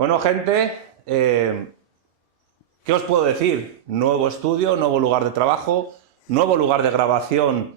Bueno, gente, ¿qué os puedo decir? Nuevo estudio, nuevo lugar de trabajo, nuevo lugar de grabación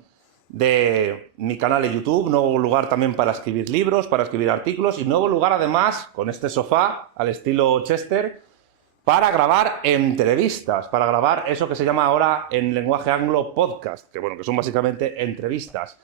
de mi canal de YouTube, nuevo lugar también para escribir libros, para escribir artículos y nuevo lugar además con este sofá al estilo Chester para grabar entrevistas, para grabar eso que se llama ahora en lenguaje anglo podcast, que bueno, que son básicamente entrevistas.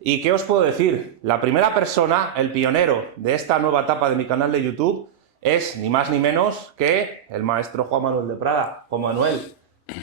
¿Y qué os puedo decir? La primera persona, el pionero de esta nueva etapa de mi canal de YouTube es ni más ni menos que el maestro Juan Manuel de Prada. Juan Manuel.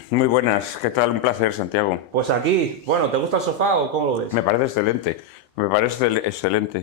Muy buenas, ¿qué tal? Un placer, Santiago. Pues aquí, bueno, ¿te gusta el sofá o cómo lo ves? Me parece excelente,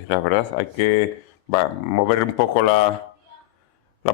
la verdad. Hay que mover un poco la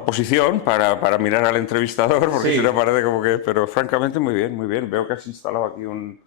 posición para mirar al entrevistador, porque Sí. si no parece como que... Pero francamente muy bien, muy bien. Veo que has instalado aquí un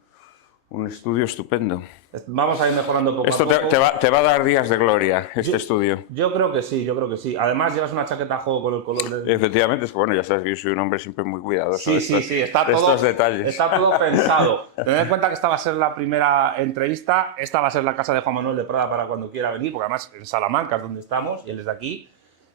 estudio estupendo. Vamos a ir mejorando poco Esto a poco. te va a dar días de gloria, este estudio. Yo creo que sí, yo creo que sí. Además llevas una chaqueta a juego con el color de... Efectivamente, es que bueno, ya sabes que yo soy un hombre siempre muy cuidadoso Sí, está de todo, estos detalles. está todo pensado. Tened en cuenta que esta va a ser la primera entrevista, esta va a ser la casa de Juan Manuel de Prada para cuando quiera venir, porque además en Salamanca es donde estamos y él es de aquí.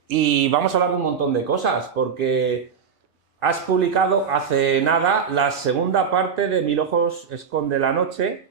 Y vamos a hablar de un montón de cosas, porque has publicado hace nada la segunda parte de Mil ojos esconde la noche,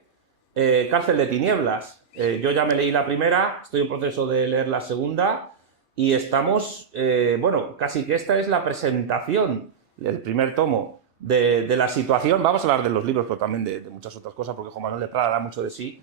Cárcel de tinieblas. Yo ya me leí la primera, estoy en proceso de leer la segunda y estamos, bueno, casi que esta es la presentación del primer tomo de la situación. Vamos a hablar de los libros, pero también de muchas otras cosas, porque Juan Manuel de Prada da mucho de sí.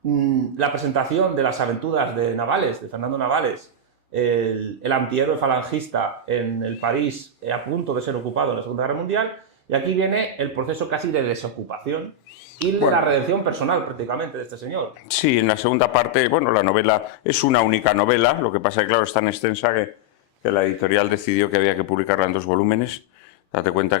La presentación de las aventuras de Navales, de Fernando Navales, el antihéroe falangista en el París a punto de ser ocupado en la Segunda Guerra Mundial, y aquí viene el proceso casi de desocupación y de la redención personal prácticamente de este señor. Sí, en la segunda parte, bueno, la novela es una única novela, lo que pasa es que, claro, es tan extensa que la editorial decidió que había que publicarla en 2 volúmenes. Date cuenta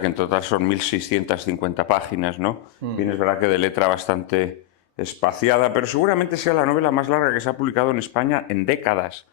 que en total son 1650 páginas, ¿no? Bien, es verdad que de letra bastante espaciada, pero seguramente sea la novela más larga que se ha publicado en España en décadas.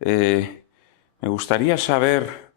Me gustaría saber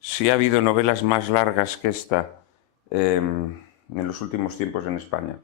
si ha habido novelas más largas que esta en los últimos tiempos en España.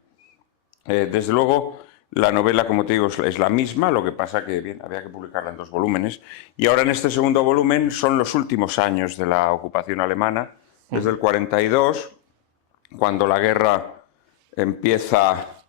Desde luego, la novela, como te digo, es la misma, lo que pasa que bien, había que publicarla en 2 volúmenes. Y ahora en este segundo volumen son los últimos años de la ocupación alemana, desde el 42, cuando la guerra empieza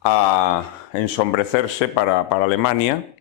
a ensombrecerse para Alemania,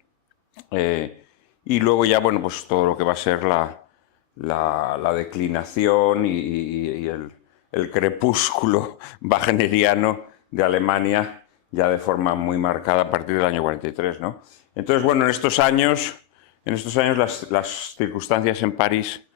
y luego ya, bueno, pues todo lo que va a ser la declinación y el crepúsculo wagneriano de Alemania, ya de forma muy marcada a partir del año 43, ¿no? Entonces, bueno, en estos años las circunstancias en París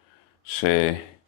se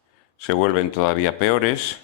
vuelven todavía peores,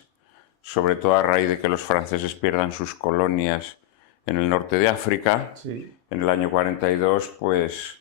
sobre todo a raíz de que los franceses pierdan sus colonias en el norte de África. Sí. En el año 42, pues,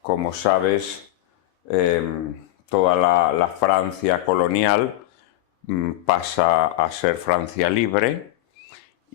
como sabes, toda la Francia colonial pasa a ser Francia libre,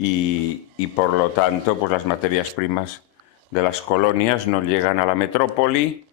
y por lo tanto pues las materias primas de las colonias no llegan a la metrópoli,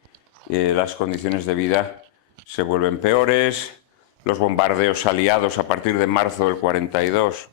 las condiciones de vida se vuelven peores, los bombardeos aliados a partir de marzo del 42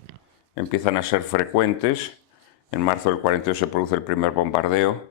empiezan a ser frecuentes. En marzo del 42 se produce el primer bombardeo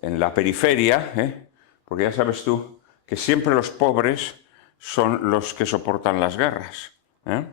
en la periferia, porque ya sabes tú que siempre los pobres son los que soportan las guerras.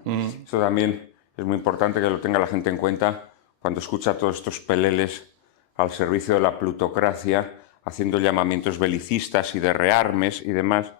Esto también es muy importante que lo tenga la gente en cuenta cuando escucha todos estos peleles al servicio de la plutocracia, haciendo llamamientos belicistas y de rearmes y demás.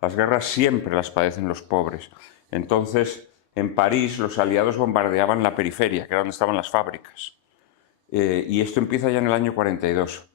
Las guerras siempre las padecen los pobres. Entonces, en París los aliados bombardeaban la periferia, que era donde estaban las fábricas. Y esto empieza ya en el año 42.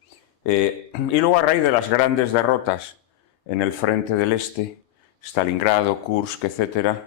Y luego, a raíz de las grandes derrotas en el frente del Este, Stalingrado, Kursk, etc.,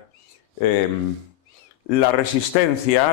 la resistencia,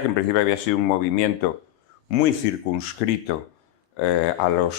que en principio había sido un movimiento muy circunscrito a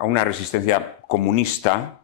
una resistencia comunista,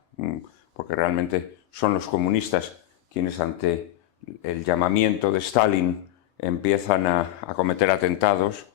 porque realmente son los comunistas quienes ante el llamamiento de Stalin empiezan a cometer atentados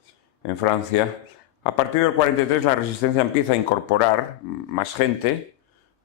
en Francia. A partir del 43 la resistencia empieza a incorporar más gente,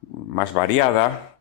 más variada,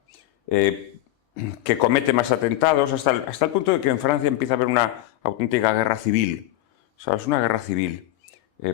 que comete más atentados, hasta el punto de que en Francia empieza a haber una auténtica guerra civil. ¿Sabes? Una guerra civil.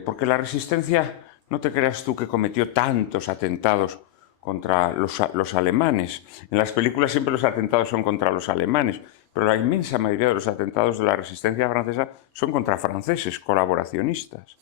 Porque la resistencia, no te creas tú que cometió tantos atentados contra los alemanes. En las películas siempre los atentados son contra los alemanes, pero la inmensa mayoría de los atentados de la resistencia francesa son contra franceses, colaboracionistas.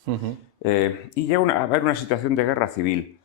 Y llega a haber una situación de guerra civil.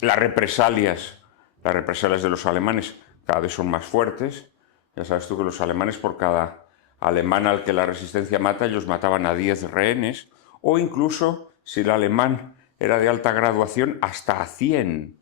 Las represalias de los alemanes cada vez son más fuertes. Ya sabes tú que los alemanes, por cada alemán al que la resistencia mata, ellos mataban a 10 rehenes, o incluso, si el alemán era de alta graduación, hasta a 100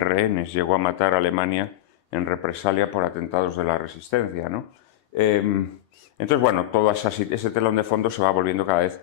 rehenes llegó a matar a Alemania en represalia por atentados de la resistencia, ¿no? Entonces, bueno, todo ese telón de fondo se va volviendo cada vez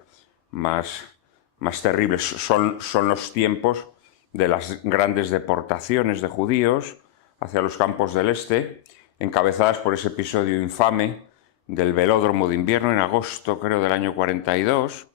más terrible. Son los tiempos de las grandes deportaciones de judíos hacia los campos del este, encabezadas por ese episodio infame del velódromo de invierno en agosto, creo, del año 42,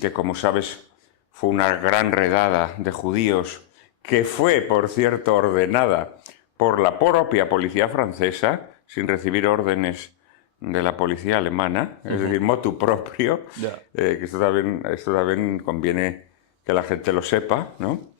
que, como sabes, fue una gran redada de judíos que fue, por cierto, ordenada por la propia policía francesa, sin recibir órdenes de la policía alemana, es decir, motu proprio, que esto también conviene que la gente lo sepa, ¿no?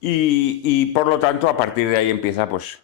Y por lo tanto, a partir de ahí empieza, pues,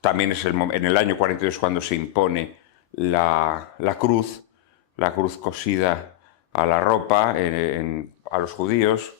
también es en el año 42 cuando se impone la cruz cosida a la ropa a los judíos,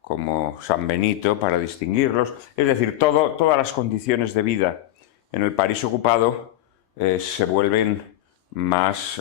como San Benito, para distinguirlos. Es decir, todas las condiciones de vida en el París ocupado se vuelven más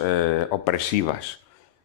opresivas.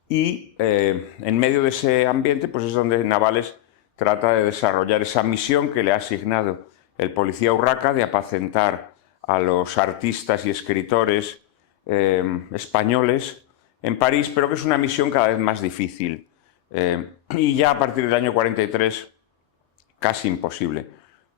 Y en medio de ese ambiente, pues es donde Navales trata de desarrollar esa misión que le ha asignado el policía Urraca de apacentar a los artistas y escritores españoles en París, pero que es una misión cada vez más difícil. Y ya a partir del año 43 casi imposible,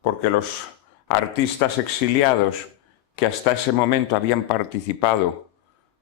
porque los artistas exiliados que hasta ese momento habían participado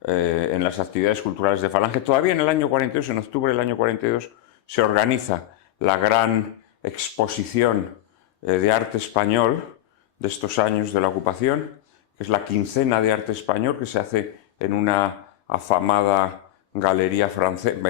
en las actividades culturales de Falange, todavía en el año 42, en octubre del año 42, se organiza la gran exposición de arte español de estos años de la ocupación, que es la Quincena de Arte Español, que se hace en una afamada galería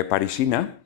parisina.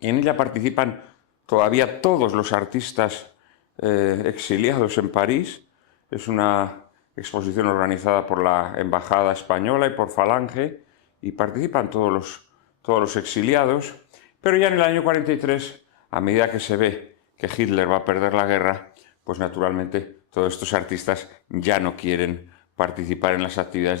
En ella participan todavía todos los artistas exiliados en París. Es una exposición organizada por la Embajada Española y por Falange, y participan todos los exiliados. Pero ya en el año 43, a medida que se ve que Hitler va a perder la guerra, pues naturalmente todos estos artistas ya no quieren participar en las actividades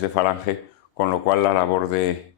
de Falange, con lo cual la labor de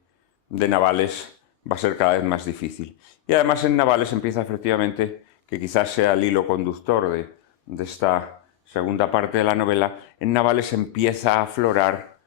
Navales va a ser cada vez más difícil. Y además en Navales empieza efectivamente, que quizás sea el hilo conductor de esta segunda parte de la novela, en Navales empiezan a aflorar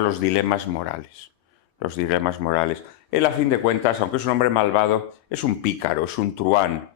los dilemas morales. Los dilemas morales. Él, a fin de cuentas, aunque es un hombre malvado, es un pícaro, es un truán,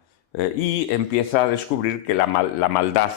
y empieza a descubrir que la maldad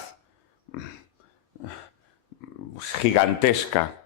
gigantesca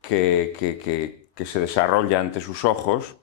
que se desarrolla ante sus ojos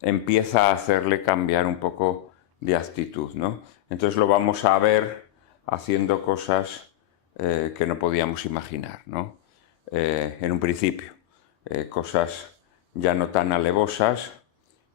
empieza a hacerle cambiar un poco de actitud, ¿no? Entonces lo vamos a ver haciendo cosas que no podíamos imaginar, ¿no? En un principio, cosas ya no tan alevosas,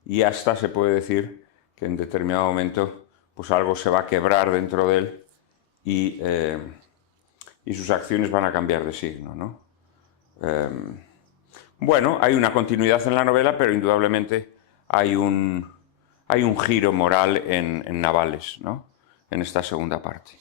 y hasta se puede decir que en determinado momento pues algo se va a quebrar dentro de él y sus acciones van a cambiar de signo, ¿no? Bueno, hay una continuidad en la novela, pero indudablemente hay un giro moral en Navales, ¿no? En esta segunda parte.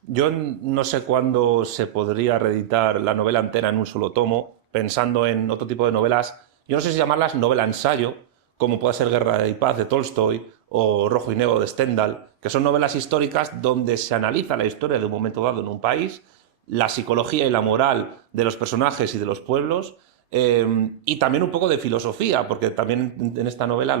Yo no sé cuándo se podría reeditar la novela entera en un solo tomo, pensando en otro tipo de novelas. Yo no sé si llamarlas novela-ensayo, como puede ser Guerra y Paz de Tolstoy o Rojo y Negro de Stendhal, que son novelas históricas donde se analiza la historia de un momento dado en un país, la psicología y la moral de los personajes y de los pueblos, y también un poco de filosofía, porque también en esta novela, en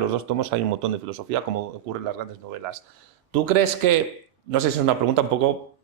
los dos tomos, hay un montón de filosofía, como ocurre en las grandes novelas. ¿Tú crees que, no sé si es una pregunta un poco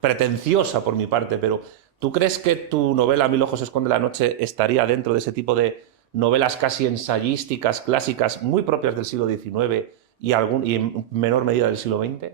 pretenciosa por mi parte, pero ¿tú crees que tu novela Mil ojos esconde la noche estaría dentro de ese tipo de novelas casi ensayísticas, clásicas, muy propias del siglo XIX y en menor medida del siglo XX?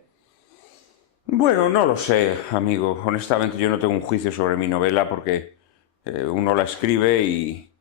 Bueno, no lo sé, amigo. Honestamente, yo no tengo un juicio sobre mi novela porque uno la escribe y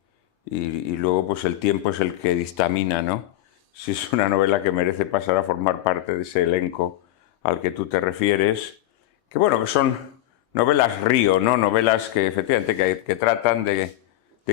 luego pues el tiempo es el que dictamina, ¿no? Si es una novela que merece pasar a formar parte de ese elenco al que tú te refieres, que bueno, que son novelas río, ¿no? Novelas que efectivamente que tratan de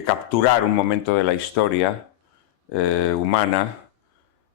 capturar un momento de la historia humana,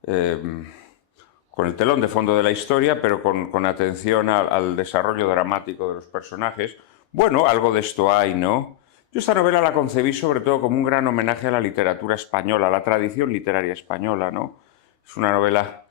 con el telón de fondo de la historia, pero con atención al desarrollo dramático de los personajes. Bueno, algo de esto hay, ¿no? Yo esta novela la concebí sobre todo como un gran homenaje a la literatura española, a la tradición literaria española, ¿no? Es una novela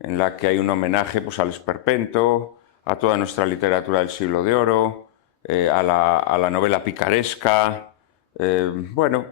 en la que hay un homenaje pues, al esperpento, a toda nuestra literatura del siglo de oro, a la novela picaresca, bueno,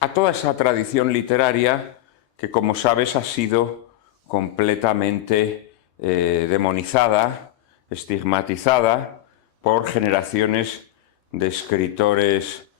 a toda esa tradición literaria que, como sabes, ha sido completamente demonizada, estigmatizada por generaciones de escritores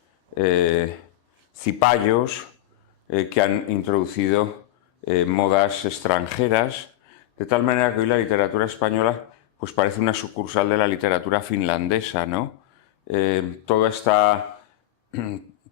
cipayos que han introducido modas extranjeras, de tal manera que hoy la literatura española pues parece una sucursal de la literatura finlandesa, ¿no? Toda esta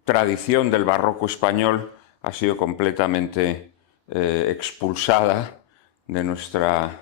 tradición del barroco español ha sido completamente expulsada de nuestra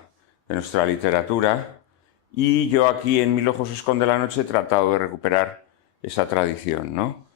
literatura, y yo aquí en Mil ojos esconde la noche he tratado de recuperar esa tradición, ¿no?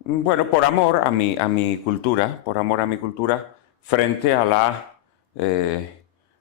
Bueno, por amor a mi cultura, frente a la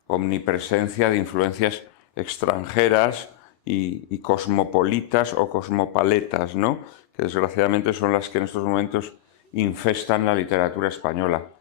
omnipresencia de influencias extranjeras y cosmopolitas o cosmopaletas, ¿no? Que desgraciadamente son las que en estos momentos infestan la literatura española.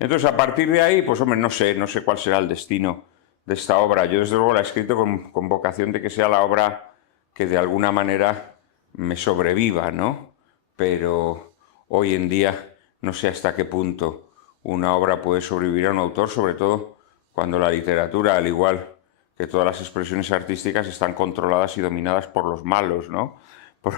Entonces, a partir de ahí, pues hombre, no sé cuál será el destino de esta obra. Yo desde luego la he escrito con vocación de que sea la obra que de alguna manera me sobreviva, ¿no? Pero hoy en día no sé hasta qué punto una obra puede sobrevivir a un autor, sobre todo cuando la literatura, al igual que todas las expresiones artísticas, están controladas y dominadas por los malos, ¿no?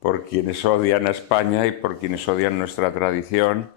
Por quienes odian a España y por quienes odian nuestra tradición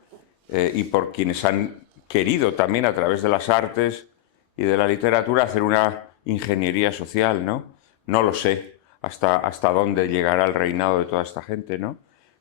y por quienes han querido también a través de las artes y de la literatura hacer una ingeniería social, ¿no? No lo sé hasta dónde llegará el reinado de toda esta gente, ¿no?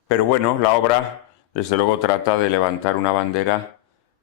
Pero bueno, la obra desde luego trata de levantar una bandera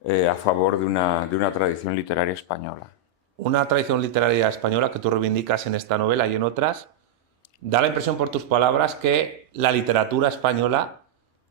a favor de una tradición literaria española. Una tradición literaria española que tú reivindicas en esta novela y en otras. Da la impresión por tus palabras que la literatura española,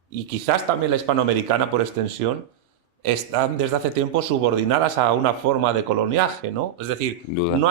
y quizás también la hispanoamericana por extensión, están desde hace tiempo subordinadas a una forma de coloniaje, ¿no? Es decir, Duda. no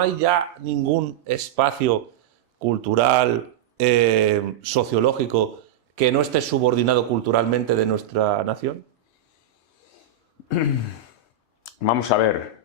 hay ya ningún espacio cultural, sociológico, que no esté subordinado culturalmente de nuestra nación. Vamos a ver.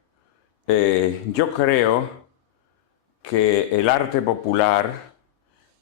Yo creo que el arte popular,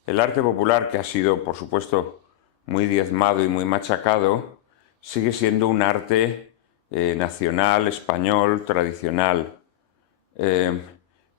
que ha sido, por supuesto, muy diezmado y muy machacado, sigue siendo un arte nacional, español, tradicional.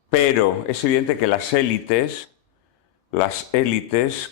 Pero es evidente que las élites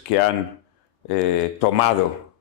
que han tomado,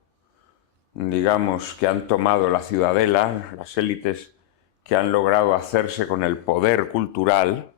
digamos, que han tomado la ciudadela, las élites que han logrado hacerse con el poder cultural,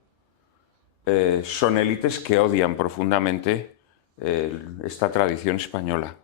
son élites que odian profundamente esta tradición española.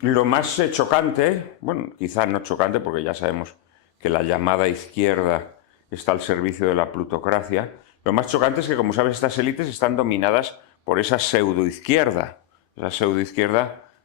Lo más chocante, bueno, quizá no chocante porque ya sabemos que la llamada izquierda está al servicio de la plutocracia, lo más chocante es que, como sabes, estas élites están dominadas por esa pseudoizquierda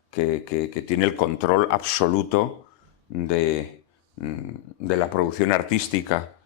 que tiene el control absoluto de la producción artística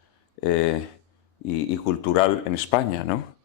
y cultural en España, ¿no?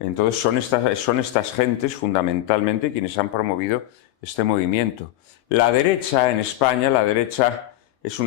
Entonces son estas gentes fundamentalmente quienes han promovido este movimiento. La derecha en España, la derecha es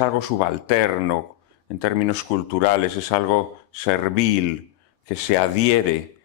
algo subalterno en términos culturales, es algo servil, que se adhiere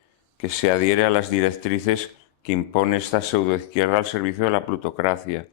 a las directrices que impone esta pseudoizquierda al servicio de la plutocracia,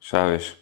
¿sabes?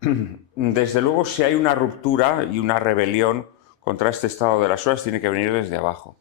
Desde luego, si hay una ruptura y una rebelión contra este estado de las cosas, tiene que venir desde abajo.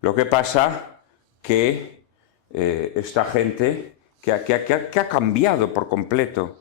Lo que pasa que esta gente que ha cambiado por completo,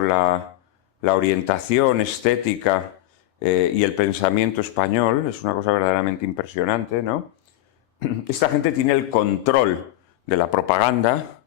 la orientación estética y el pensamiento español, es una cosa verdaderamente impresionante, ¿no? Esta gente tiene el control de la propaganda,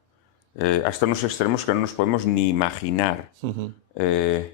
hasta unos extremos que no nos podemos ni imaginar. Es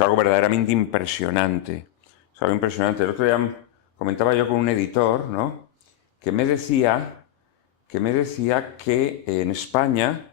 algo verdaderamente impresionante. Es algo impresionante. El otro día comentaba yo con un editor, ¿no?, que me decía que en España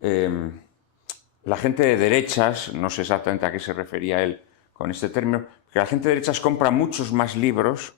la gente de derechas, no sé exactamente a qué se refería él con este término, que la gente de derechas compra muchos más libros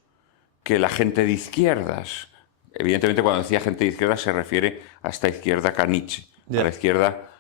que la gente de izquierdas. Evidentemente, cuando decía gente de izquierdas se refiere a esta izquierda caniche, a la izquierda,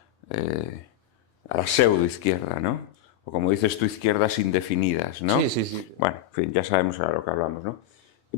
a la pseudo-izquierda, ¿no? O como dices tú, izquierdas indefinidas, ¿no? Sí. Bueno, en fin, ya sabemos a lo que hablamos, ¿no?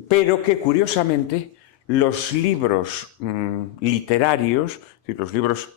Pero que, curiosamente, los libros literarios, es decir, los libros,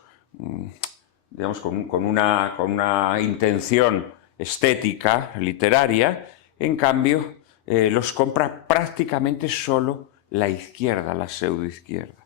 digamos, con una intención estética, literaria, en cambio, los compra prácticamente solo la izquierda, la pseudoizquierda.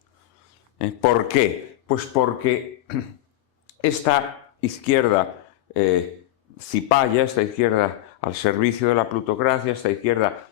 ¿Por qué? Pues porque esta izquierda cipaya, esta izquierda al servicio de la plutocracia, esta izquierda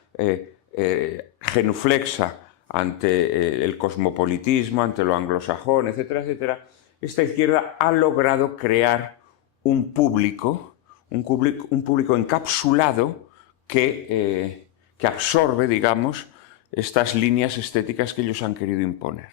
genuflexa ante el cosmopolitismo, ante lo anglosajón, etcétera, etcétera, esta izquierda ha logrado crear un público encapsulado que absorbe, digamos, estas líneas estéticas que ellos han querido imponer.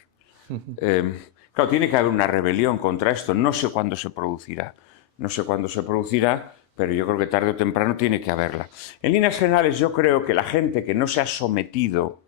Claro, tiene que haber una rebelión contra esto. No sé cuándo se producirá. No sé cuándo se producirá, pero yo creo que tarde o temprano tiene que haberla. En líneas generales, yo creo que la gente que no se ha sometido,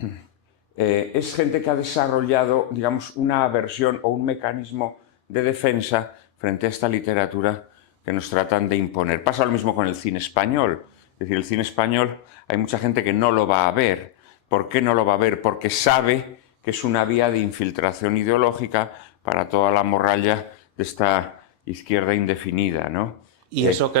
es gente que ha desarrollado, digamos, una aversión o un mecanismo de defensa frente a esta literatura que nos tratan de imponer. Pasa lo mismo con el cine español. Es decir, el cine español, hay mucha gente que no lo va a ver. ¿Por qué no lo va a ver? Porque sabe que es una vía de infiltración ideológica para toda la morralla de esta izquierda indefinida, ¿no? Y eso que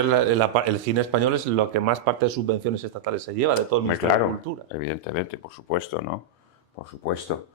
el cine español es lo que más parte de subvenciones estatales se lleva, de todo el Ministerio de Cultura. Evidentemente, por supuesto, ¿no? Por supuesto.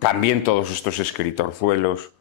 También todos estos escritorzuelos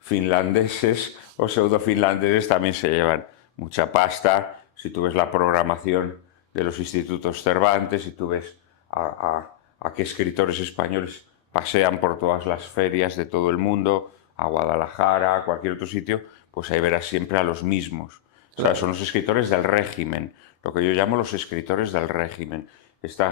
finlandeses o pseudo-finlandeses también se llevan mucha pasta. Si tú ves la programación de los institutos Cervantes, si tú ves a qué escritores españoles pasean por todas las ferias de todo el mundo, a Guadalajara, a cualquier otro sitio, pues ahí verás siempre a los mismos. Claro. O sea, son los escritores del régimen, lo que yo llamo los escritores del régimen. Esta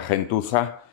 gentuza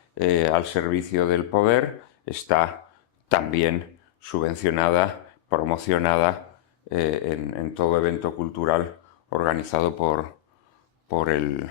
al servicio del poder está también subvencionada, promocionada en todo evento cultural organizado por el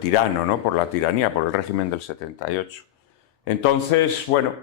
tirano, ¿no? Por la tiranía, por el régimen del 78. Entonces, bueno,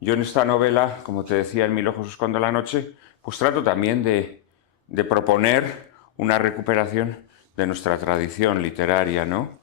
yo en esta novela, como te decía, en Mil ojos esconde la noche, pues trato también de proponer una recuperación de nuestra tradición literaria, ¿no?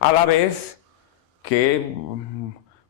A la vez que,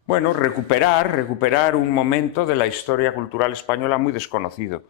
bueno, recuperar un momento de la historia cultural española muy desconocido,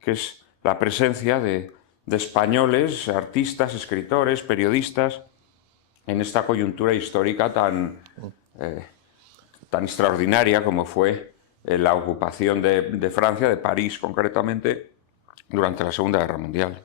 que es la presencia de españoles, artistas, escritores, periodistas, en esta coyuntura histórica tan extraordinaria como fue la ocupación de Francia, de París concretamente, durante la Segunda Guerra Mundial.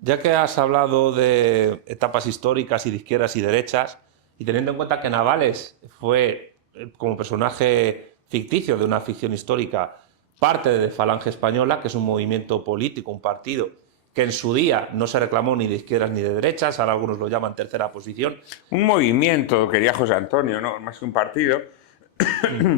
Ya que has hablado de etapas históricas y de izquierdas y derechas, y teniendo en cuenta que Navales fue, como personaje ficticio de una ficción histórica, parte de Falange Española, que es un movimiento político, un partido, que en su día no se reclamó ni de izquierdas ni de derechas, ahora algunos lo llaman tercera posición. Un movimiento, quería José Antonio, ¿no? Más que un partido.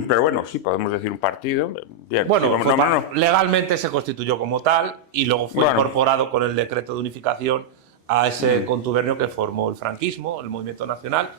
Pero bueno, sí, podemos decir un partido. Bien, bueno, sí, legalmente se constituyó como tal y luego fue incorporado con el decreto de unificación a ese contubernio que formó el franquismo, el movimiento nacional.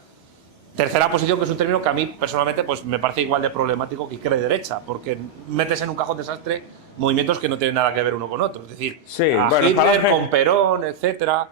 Tercera posición, que es un término que a mí personalmente pues, me parece igual de problemático que izquierda y derecha, porque metes en un cajón desastre movimientos que no tienen nada que ver uno con otro. Es decir, Hitler, Falange, con Perón, etc.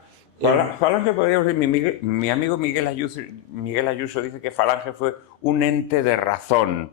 Falange, podríamos decir, mi amigo Miguel Ayuso dice que Falange fue un ente de razón.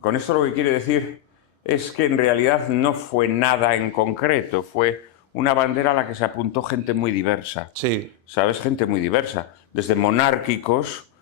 Con esto lo que quiere decir es que en realidad no fue nada en concreto, fue una bandera a la que se apuntó gente muy diversa. Sí. ¿Sabes? Gente muy diversa. Desde monárquicos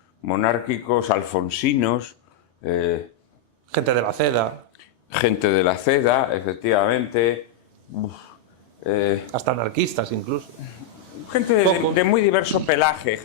alfonsinos. Gente de la Ceda. Gente de la Ceda, efectivamente. Hasta anarquistas incluso. Gente de muy diverso pelaje,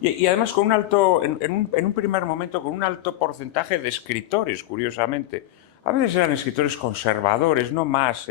y además con un alto, en un primer momento, con un alto porcentaje de escritores, curiosamente. A veces eran escritores conservadores, no más,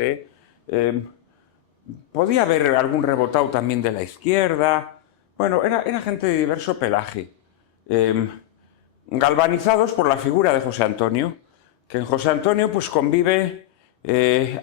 podía haber algún rebotado también de la izquierda. Bueno, era gente de diverso pelaje. Galvanizados por la figura de José Antonio, que en José Antonio pues convive,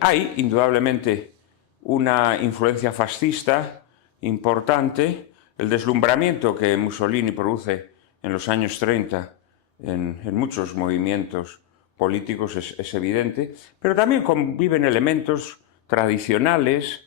hay indudablemente una influencia fascista importante, el deslumbramiento que Mussolini produce en los años 30 en muchos movimientos políticos es evidente, pero también conviven elementos tradicionales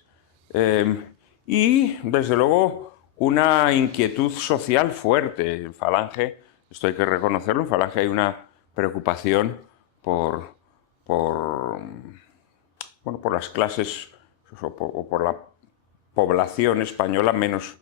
y, desde luego, una inquietud social fuerte. En Falange, esto hay que reconocerlo, en Falange hay una preocupación por las clases o por la población española menos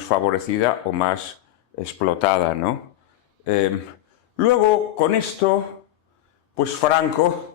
favorecida o más explotada, ¿no? Luego, con esto, pues Franco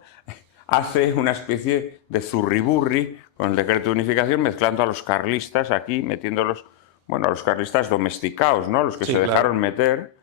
hace una especie de zurriburri con el decreto de unificación, mezclando a los carlistas aquí, metiéndolos, bueno, a los carlistas domesticados, ¿no? Los que Sí, se claro. dejaron meter.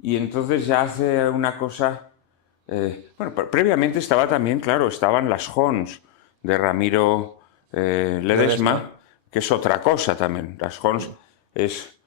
Y entonces ya hace una cosa... bueno, previamente estaba también, claro, estaban las Jons de Ramiro Ledesma, que es otra cosa también. Las Jons es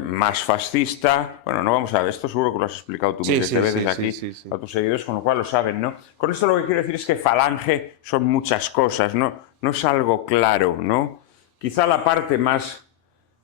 más fascista. Bueno, no vamos a ver, esto seguro que lo has explicado tú miles de veces aquí a tus seguidores, con lo cual lo saben, ¿no? Con esto lo que quiero decir es que Falange son muchas cosas, ¿no? No es algo claro, ¿no? Quizá la parte más,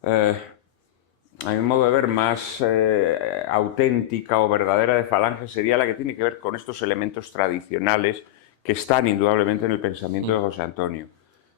a mi modo de ver, más auténtica o verdadera de Falange sería la que tiene que ver con estos elementos tradicionales que están indudablemente en el pensamiento de José Antonio.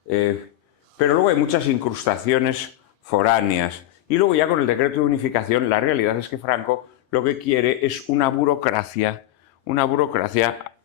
Pero luego hay muchas incrustaciones foráneas. Y luego ya con el decreto de unificación, la realidad es que Franco lo que quiere es una burocracia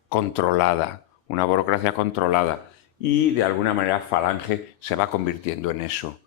controlada, Y de alguna manera Falange se va convirtiendo en eso,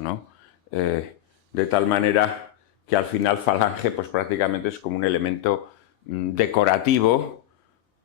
¿no? De tal manera que al final Falange pues prácticamente es como un elemento decorativo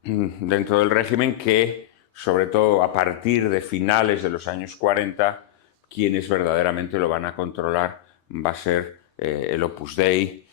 dentro del régimen que, sobre todo a partir de finales de los años 40, quienes verdaderamente lo van a controlar va a ser el Opus Dei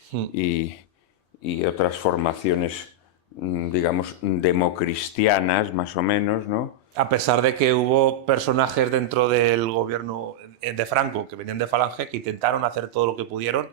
y otras formaciones, digamos, democristianas, más o menos, ¿no? A pesar de que hubo personajes dentro del gobierno de Franco que venían de Falange que intentaron hacer todo lo que pudieron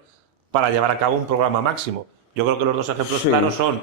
para llevar a cabo un programa máximo. Yo creo que los dos ejemplos claros son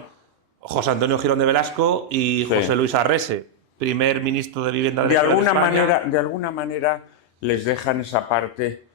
José Antonio Girón de Velasco y José Luis Arrese, primer ministro de Vivienda de alguna manera les dejan esa parte,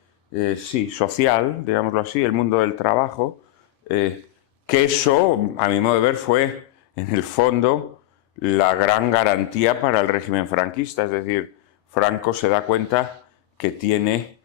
social, digámoslo así, el mundo del trabajo, que eso, a mi modo de ver, fue, en el fondo, la gran garantía para el régimen franquista. Es decir, Franco se da cuenta que tiene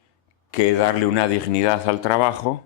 que darle una dignidad al trabajo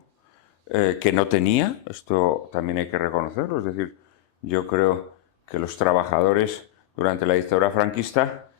que no tenía. Esto también hay que reconocerlo. Es decir, yo creo que los trabajadores durante la dictadura franquista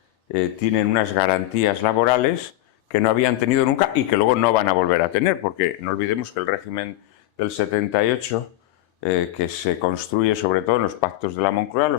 tienen unas garantías laborales que no habían tenido nunca y que luego no van a volver a tener, porque no olvidemos que el régimen del 78, que se construye sobre todo en los pactos de la Moncloa,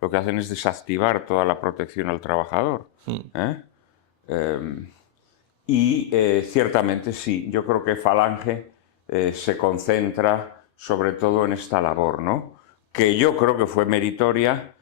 lo que hacen es desactivar toda la protección al trabajador. Ciertamente sí, yo creo que Falange se concentra sobre todo en esta labor, ¿no? Que yo creo que fue meritoria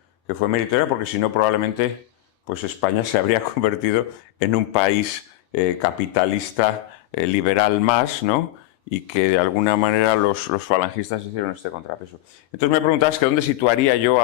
porque si no probablemente pues España se habría convertido en un país capitalista liberal más, ¿no? Y que de alguna manera los falangistas hicieron este contrapeso. Entonces me preguntabas que dónde situaría yo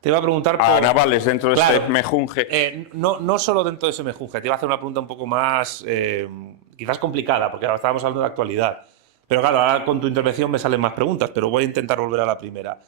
Te iba a preguntar a Navales dentro de este mejunje. No solo dentro de ese mejunje, te iba a hacer una pregunta un poco más, quizás complicada, porque ahora estábamos hablando de actualidad. Pero claro, ahora con tu intervención me salen más preguntas, pero voy a intentar volver a la primera.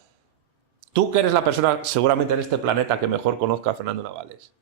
Tú, que eres la persona seguramente en este planeta que mejor conozca a Fernando Navales.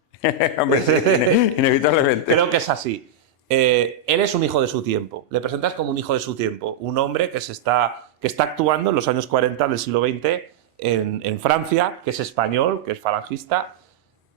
Hombre, sí, inevitablemente. Creo que es así. Él es un hijo de su tiempo. Le presentas como un hijo de su tiempo. Un hombre que está actuando en los años 40 del siglo XX en Francia, que es español, que es falangista.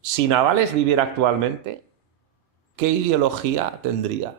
Si Navales viviera actualmente, ¿qué ideología tendría?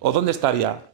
¿O dónde estaría,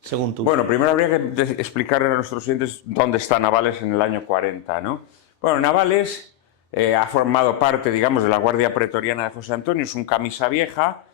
según tú? Bueno, primero habría que explicarle a nuestros oyentes dónde está Navales en el año 40, ¿no? Bueno, Navales ha formado parte, digamos, de la Guardia Pretoriana de José Antonio, es un camisa vieja,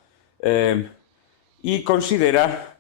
y considera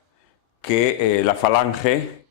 que la Falange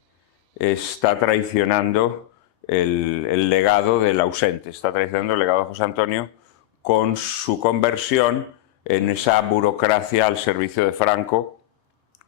está traicionando el legado del ausente, está traicionando el legado de José Antonio con su conversión en esa burocracia al servicio de Franco,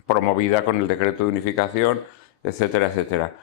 promovida con el decreto de unificación, etcétera, etcétera.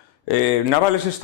Navales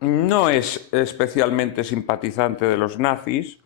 no es especialmente simpatizante de los nazis,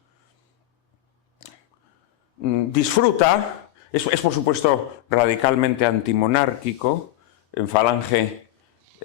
disfruta, es por supuesto radicalmente antimonárquico. En Falange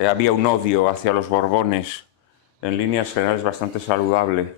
había un odio hacia los Borbones, en líneas generales bastante saludable,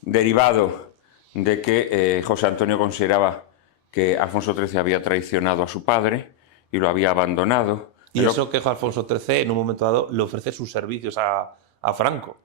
derivado de que José Antonio consideraba que Alfonso XIII había traicionado a su padre y lo había abandonado. Y eso que Alfonso XIII en un momento dado le ofrece sus servicios a Franco.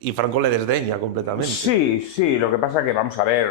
Y Franco le desdeña completamente. Sí, sí, lo que pasa que, vamos a ver,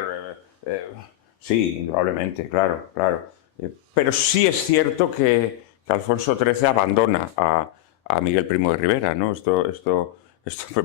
sí, indudablemente, claro. Pero sí es cierto que Alfonso XIII abandona a Miguel Primo de Rivera, ¿no? Esto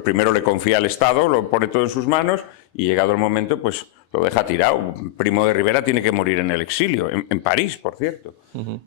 primero le confía al Estado, lo pone todo en sus manos y llegado el momento, pues lo deja tirado. Primo de Rivera tiene que morir en el exilio, en París, por cierto.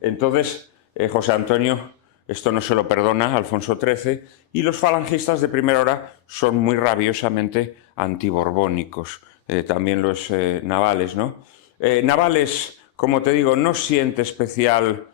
Entonces, José Antonio esto no se lo perdona a Alfonso XIII, y los falangistas de primera hora son muy rabiosamente antiborbónicos. También los Navales, ¿no? Navales, como te digo, no siente especial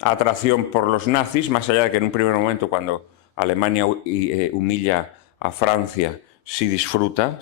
atracción por los nazis, más allá de que en un primer momento, cuando Alemania humilla a Francia, sí disfruta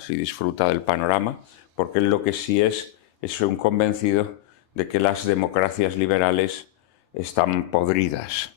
del panorama, porque él lo que sí es un convencido de que las democracias liberales están podridas,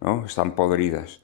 ¿no? Están podridas.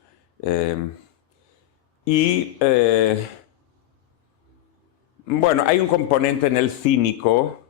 Bueno, hay un componente en el cínico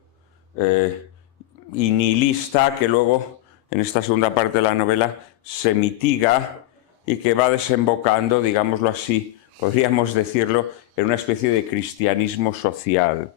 y nihilista que luego, en esta segunda parte de la novela, se mitiga y que va desembocando, digámoslo así, podríamos decirlo, en una especie de cristianismo social.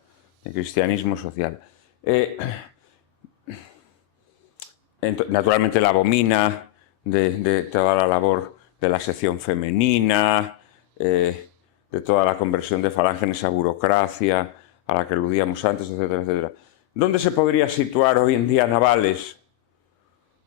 Naturalmente la abomina de toda la labor de la sección femenina, de toda la conversión de Falange en esa burocracia a la que aludíamos antes, etcétera, etcétera. ¿Dónde se podría situar hoy en día Navales?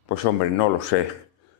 Pues hombre, no lo sé.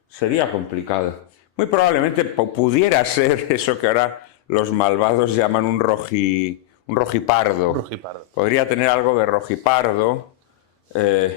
Sería complicado. Muy probablemente pudiera ser eso que ahora los malvados llaman un rojipardo. Podría tener algo de rojipardo,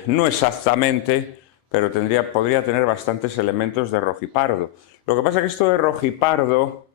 no exactamente, pero podría tener bastantes elementos de rojipardo. Lo que pasa es que esto de rojipardo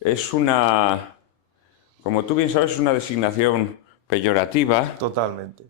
es como tú bien sabes, es una designación peyorativa. Totalmente.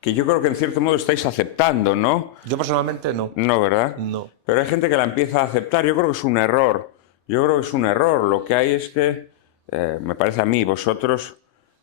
Que yo creo que en cierto modo estáis aceptando, ¿no? Yo personalmente no. No, ¿verdad? No. Pero hay gente que la empieza a aceptar. Yo creo que es un error. Lo que hay es que, me parece a mí, vosotros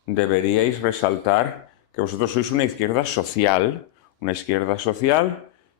deberíais resaltar que vosotros sois una izquierda social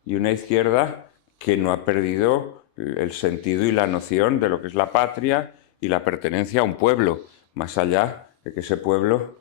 y una izquierda que no ha perdido el sentido y la noción de lo que es la patria y la pertenencia a un pueblo. Más allá de que ese pueblo,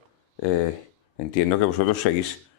entiendo que vosotros seguís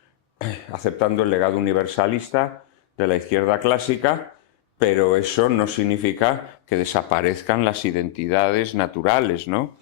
aceptando el legado universalista de la izquierda clásica, pero eso no significa que desaparezcan las identidades naturales, ¿no?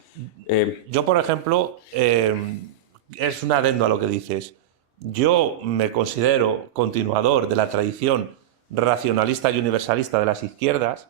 Yo, por ejemplo, es un adendo a lo que dices. Yo me considero continuador de la tradición racionalista y universalista de las izquierdas,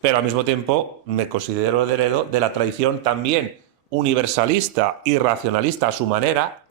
pero al mismo tiempo me considero heredero de la tradición también universalista y racionalista a su manera,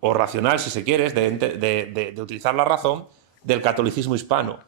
o racional si se quiere, de utilizar la razón, del catolicismo hispano,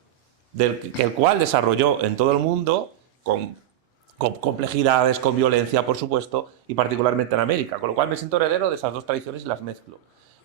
el cual desarrolló en todo el mundo con complejidades, con violencia, por supuesto, y particularmente en América, con lo cual me siento heredero de esas dos tradiciones y las mezclo.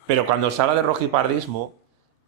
Pero cuando se habla de rojipardismo,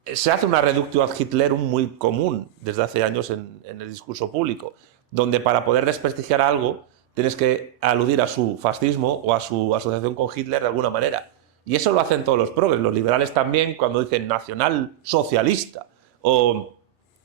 se hace una reductio ad Hitlerum muy común desde hace años en el discurso público, donde para poder desprestigiar algo tienes que aludir a su fascismo o a su asociación con Hitler de alguna manera. Y eso lo hacen todos los progres, los liberales también, cuando dicen nacional socialista, o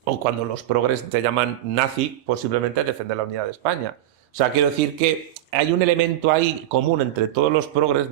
cuando los progres te llaman nazi por simplemente defender la unidad de España. O sea, quiero decir que hay un elemento ahí común entre todos los progres,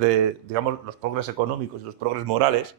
digamos, los progres económicos y los progres morales,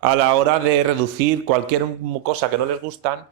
a la hora de reducir cualquier cosa que no les gustan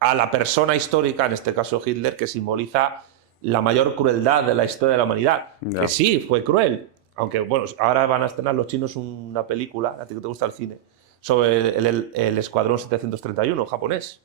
a la persona histórica, en este caso Hitler, que simboliza la mayor crueldad de la historia de la humanidad. Ya. Que sí, fue cruel. Aunque, bueno, ahora van a estrenar los chinos una película, a ti que te gusta el cine, sobre el Escuadrón 731 japonés,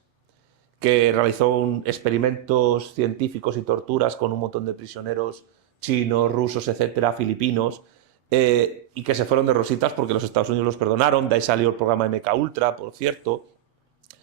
que realizó experimentos científicos y torturas con un montón de prisioneros chinos, rusos, etcétera, filipinos, y que se fueron de rositas porque los Estados Unidos los perdonaron. De ahí salió el programa MK Ultra, por cierto.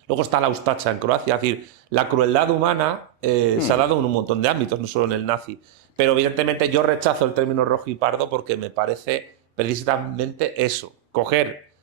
Luego está la Ustacha en Croacia. Es decir, la crueldad humana se ha dado en un montón de ámbitos, no solo en el nazi. Pero evidentemente yo rechazo el término rojo y pardo porque me parece precisamente eso, coger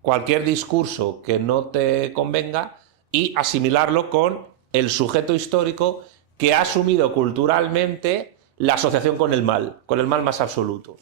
cualquier discurso que no te convenga y asimilarlo con el sujeto histórico que ha asumido culturalmente la asociación con el mal más absoluto.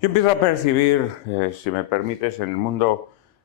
Yo empiezo a percibir, si me permites, en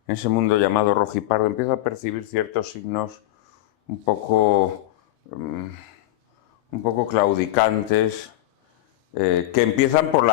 ese mundo llamado rojipardo, empiezo a percibir ciertos signos un poco claudicantes, que empiezan por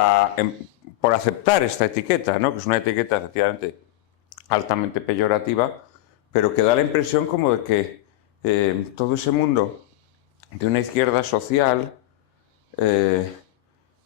aceptar esta etiqueta, ¿no? Que es una etiqueta efectivamente altamente peyorativa, pero que da la impresión como de que todo ese mundo de una izquierda social, de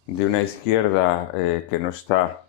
una izquierda que no está,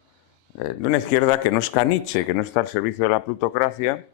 de una izquierda que no es caniche, que no está al servicio de la plutocracia,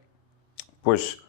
pues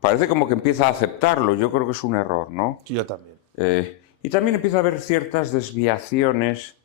parece como que empieza a aceptarlo. Yo creo que es un error, ¿no? Sí, yo también. Y también empieza a haber ciertas desviaciones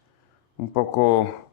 un poco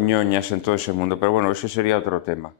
ñoñas en todo ese mundo, pero bueno, ese sería otro tema.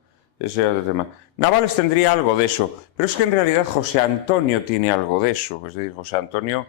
Navales tendría algo de eso, pero es que en realidad José Antonio tiene algo de eso. Es decir, José Antonio,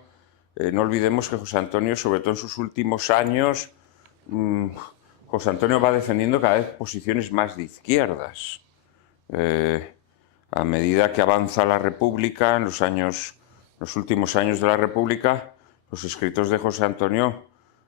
no olvidemos que José Antonio, sobre todo en sus últimos años, José Antonio va defendiendo cada vez posiciones más de izquierdas. A medida que avanza la República, en los últimos años de la República, los escritos de José Antonio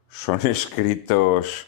son escritos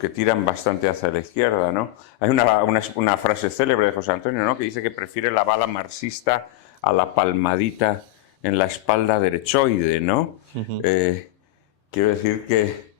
que tiran bastante hacia la izquierda, ¿no? Hay una frase célebre de José Antonio, ¿no?, que dice que prefiere la bala marxista a la palmadita en la espalda derechoide, ¿no? Quiero decir que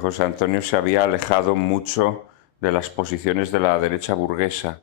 José Antonio se había alejado mucho de las posiciones de la derecha burguesa.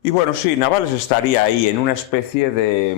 Y bueno, sí, Navales estaría ahí en una especie de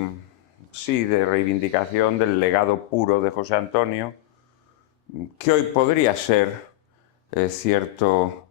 reivindicación del legado puro de José Antonio, que hoy podría ser cierto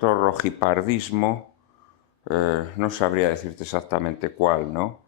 rojipardismo, no sabría decirte exactamente cuál, ¿no?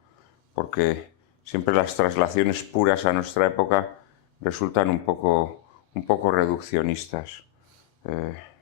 Porque siempre las traslaciones puras a nuestra época resultan un poco reduccionistas.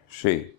Sí.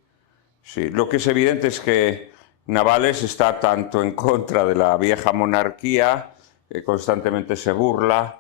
Lo que es evidente es que Navales está tanto en contra de la vieja monarquía, que constantemente se burla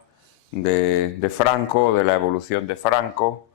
de Franco, de la evolución de Franco,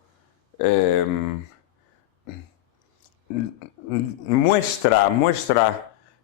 muestra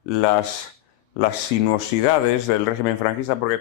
las sinuosidades del régimen franquista, porque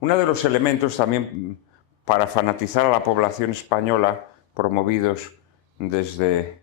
uno de los elementos también para fanatizar a la población española, promovidos desde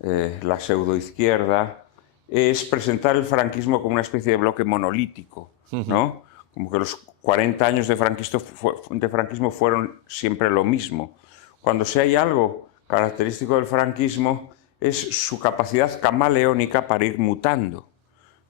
la pseudoizquierda, es presentar el franquismo como una especie de bloque monolítico, ¿no? Como que los 40 años de franquismo fueron siempre lo mismo. Cuando si hay algo característico del franquismo es su capacidad camaleónica para ir mutando,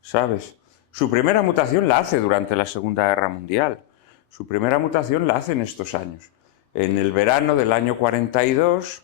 ¿sabes? Su primera mutación la hace durante la Segunda Guerra Mundial. Su primera mutación la hace en estos años. En el verano del año 42,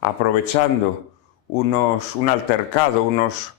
aprovechando un altercado, unos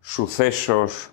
sucesos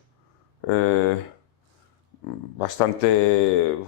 bastante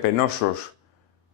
penosos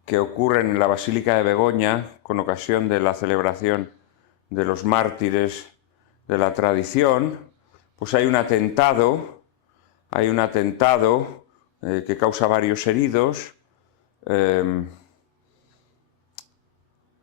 que ocurren en la Basílica de Begoña con ocasión de la celebración de los mártires de la tradición, pues hay un atentado que causa varios heridos,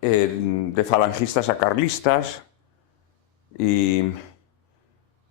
de falangistas a carlistas, y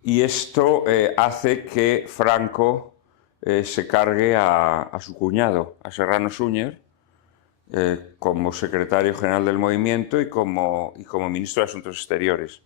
esto hace que Franco se cargue a su cuñado, a Serrano Súñer, como secretario general del movimiento y como ministro de Asuntos Exteriores.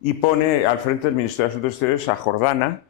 Y pone al frente del Ministerio de Asuntos Exteriores a Jordana,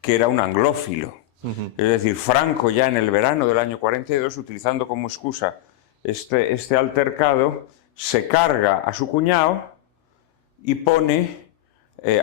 que era un anglófilo. Es decir, Franco ya en el verano del año 42, utilizando como excusa este altercado, se carga a su cuñado y pone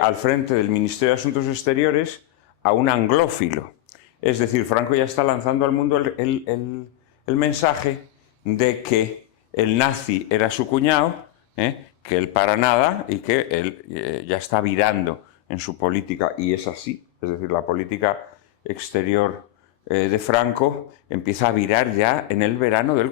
al frente del Ministerio de Asuntos Exteriores a un anglófilo. Es decir, Franco ya está lanzando al mundo el mensaje de que el nazi era su cuñado, que él para nada y que él ya está virando en su política, y es así. Es decir, la política exterior de Franco empieza a virar ya en el verano del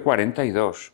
42.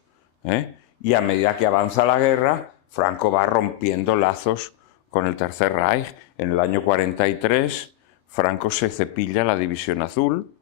Y a medida que avanza la guerra, Franco va rompiendo lazos con el Tercer Reich. En el año 43, Franco se cepilla la División Azul,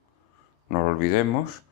no lo olvidemos,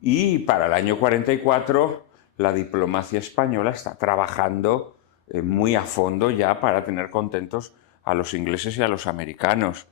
y para el año 44 la diplomacia española está trabajando muy a fondo ya para tener contentos a los ingleses y a los americanos.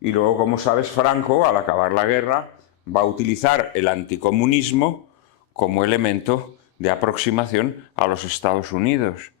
Y luego, como sabes, Franco, al acabar la guerra, va a utilizar el anticomunismo como elemento de aproximación a los Estados Unidos,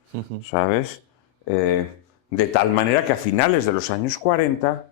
¿sabes? De tal manera que a finales de los años 40,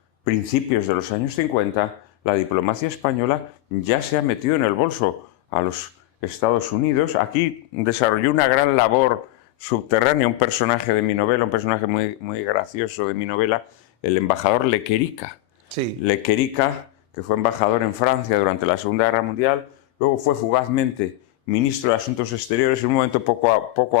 principios de los años 50, la diplomacia española ya se ha metido en el bolso a los Estados Unidos. Aquí desarrolló una gran labor subterránea un personaje de mi novela, un personaje muy gracioso de mi novela, el embajador Lequerica. Sí. Lequerica, que fue embajador en Francia durante la Segunda Guerra Mundial, luego fue fugazmente ministro de Asuntos Exteriores en un momento poco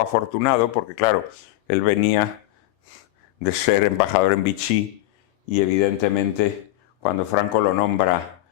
afortunado, porque claro, él venía de ser embajador en Vichy y evidentemente cuando Franco lo nombra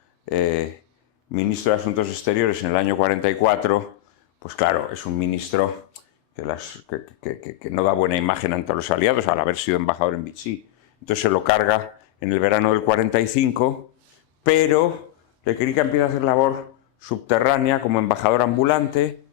ministro de Asuntos Exteriores en el año 44, pues claro, es un ministro que no da buena imagen ante los aliados al haber sido embajador en Vichy. Entonces se lo carga en el verano del 45, pero Lequerica empieza a hacer labor subterránea como embajador ambulante,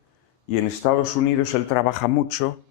y en Estados Unidos él trabaja mucho.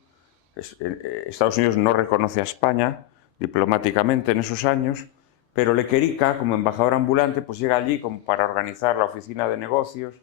Estados Unidos no reconoce a España diplomáticamente en esos años, pero Lequerica, como embajador ambulante, pues llega allí como para organizar la oficina de negocios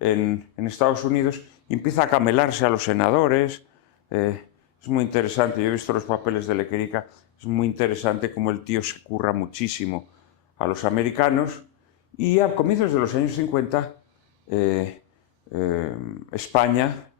en Estados Unidos y empieza a camelarse a los senadores. Es muy interesante, yo he visto los papeles de Lequerica, es muy interesante cómo el tío se curra muchísimo a los americanos. Y a comienzos de los años 50, España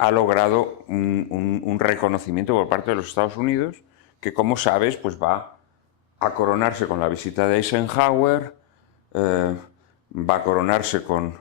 ha logrado un reconocimiento por parte de los Estados Unidos, que, como sabes, pues va a coronarse con la visita de Eisenhower, va a coronarse con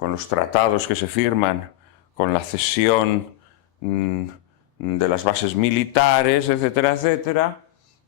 los tratados que se firman, con la cesión de las bases militares, etcétera, etcétera,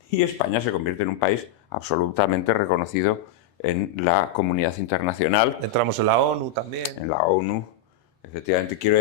y España se convierte en un país absolutamente reconocido en la comunidad internacional. Entramos en la ONU también. En la ONU, efectivamente. Quiero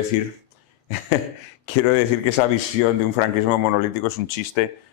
decir que esa visión de un franquismo monolítico es un chiste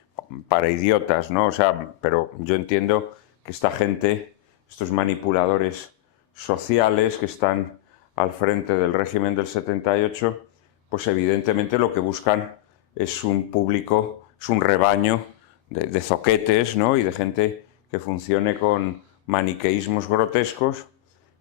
para idiotas, ¿no? O sea, pero yo entiendo que esta gente, estos manipuladores sociales que están al frente del régimen del 78, pues evidentemente lo que buscan es un público, es un rebaño de zoquetes, ¿no? Y de gente que funcione con maniqueísmos grotescos,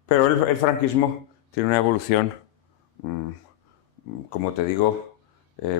pero el franquismo tiene una evolución, como te digo,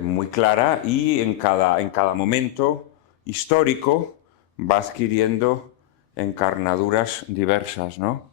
muy clara, y en cada momento histórico va adquiriendo encarnaduras diversas, ¿no?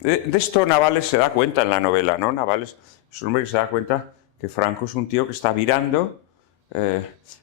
De esto Navales se da cuenta en la novela, ¿no? Navales es un hombre que se da cuenta que Franco es un tío que está virando.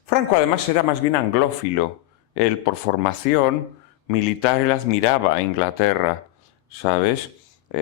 Franco además era más bien anglófilo. Él, por formación militar, él admiraba a Inglaterra, ¿sabes?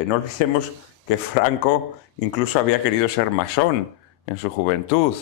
No olvidemos que Franco incluso había querido ser masón en su juventud.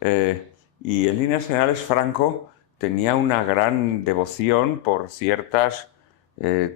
Y en líneas generales Franco tenía una gran devoción por ciertas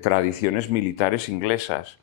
tradiciones militares inglesas.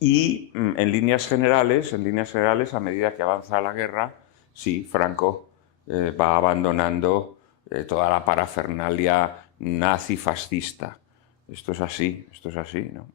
Y en líneas generales, a medida que avanza la guerra, sí, Franco va abandonando toda la parafernalia nazi-fascista. Esto es así, ¿no?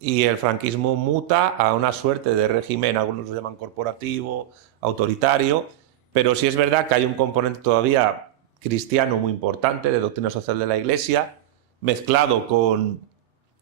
Y el franquismo muta a una suerte de régimen, algunos lo llaman corporativo, autoritario, pero sí es verdad que hay un componente todavía cristiano muy importante de doctrina social de la Iglesia, mezclado con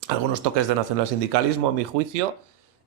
algunos toques de nacionalsindicalismo, a mi juicio,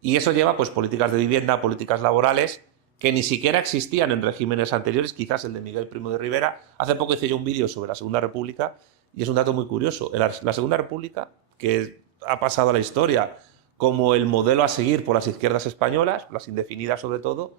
y eso lleva pues políticas de vivienda, políticas laborales, que ni siquiera existían en regímenes anteriores, quizás el de Miguel Primo de Rivera. Hace poco hice yo un vídeo sobre la Segunda República, y es un dato muy curioso. La Segunda República, que ha pasado a la historia como el modelo a seguir por las izquierdas españolas, las indefinidas sobre todo,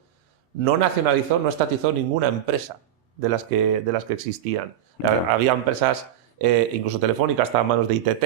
no nacionalizó, no estatizó ninguna empresa de las que existían. Había empresas, incluso Telefónica estaba en manos de ITT,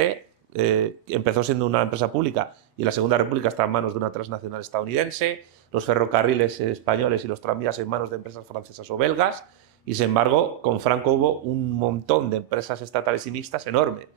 empezó siendo una empresa pública y la Segunda República está en manos de una transnacional estadounidense, los ferrocarriles españoles y los tranvías en manos de empresas francesas o belgas, y sin embargo con Franco hubo un montón de empresas estatales y mixtas enorme.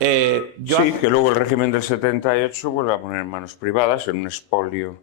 Sí, que luego el régimen del 78 vuelve a poner en manos privadas en un expolio,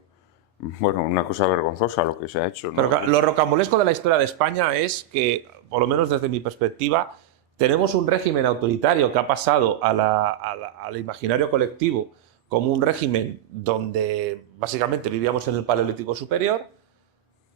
bueno, una cosa vergonzosa lo que se ha hecho, ¿no? Pero lo rocambolesco de la historia de España es que, por lo menos desde mi perspectiva, tenemos un régimen autoritario que ha pasado al imaginario colectivo como un régimen donde básicamente vivíamos en el Paleolítico Superior,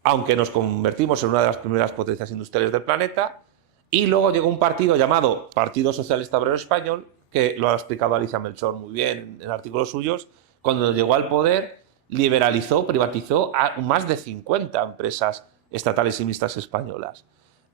aunque nos convertimos en una de las primeras potencias industriales del planeta, y luego llegó un partido llamado Partido Socialista Obrero Español, que lo ha explicado Alicia Melchor muy bien en artículos suyos, cuando llegó al poder liberalizó, privatizó a más de 50 empresas estatales y mixtas españolas.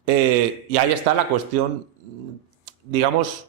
Y ahí está la cuestión, digamos,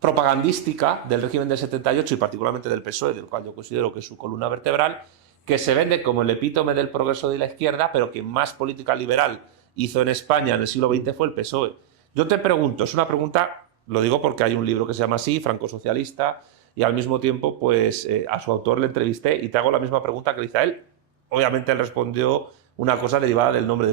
propagandística del régimen del 78 y particularmente del PSOE, del cual yo considero que es su columna vertebral, que se vende como el epítome del progreso de la izquierda, pero que más política liberal hizo en España en el siglo XX fue el PSOE. Yo te pregunto, es una pregunta, lo digo porque hay un libro que se llama así, Franco-Socialista, y al mismo tiempo, pues a su autor le entrevisté y te hago la misma pregunta que le hice a él. Obviamente él respondió una cosa derivada del nombre de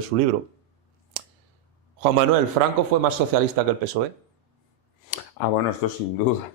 su libro. Juan Manuel, ¿Franco fue más socialista que el PSOE? Bueno, esto sin duda.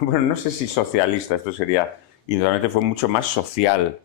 Bueno, no sé si socialista, esto sería... Indudablemente fue mucho más social.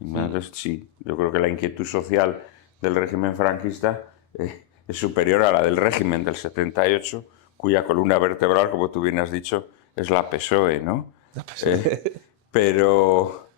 Entonces, sí, yo creo que la inquietud social del régimen franquista es superior a la del régimen del 78, cuya columna vertebral, como tú bien has dicho, es la PSOE, ¿no? La PSOE. Pero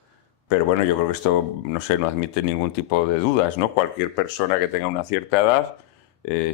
bueno, yo creo que esto, no sé, no admite ningún tipo de dudas, ¿no? Cualquier persona que tenga una cierta edad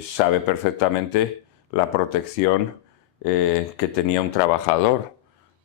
sabe perfectamente la protección que tenía un trabajador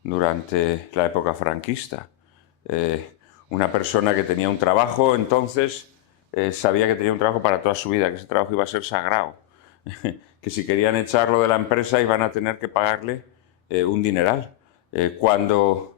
durante la época franquista. Una persona que tenía un trabajo, entonces, sabía que tenía un trabajo para toda su vida, que ese trabajo iba a ser sagrado, que si querían echarlo de la empresa iban a tener que pagarle un dineral. Cuando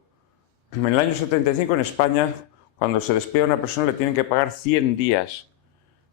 en el año 75 en España, cuando se despide a una persona le tienen que pagar 100 días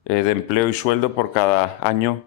de empleo y sueldo por cada año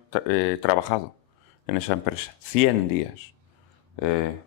trabajado en esa empresa. 100 días. Que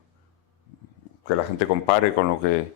la gente compare con lo que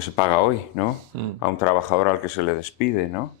se paga hoy, ¿no? A un trabajador al que se le despide, ¿no?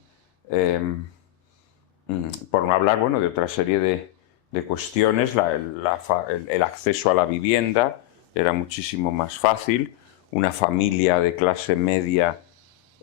Por no hablar, bueno, de otra serie de cuestiones, el acceso a la vivienda era muchísimo más fácil, una familia de clase media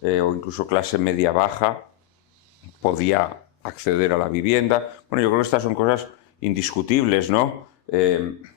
o incluso clase media baja podía acceder a la vivienda. Bueno, yo creo que estas son cosas indiscutibles, ¿no?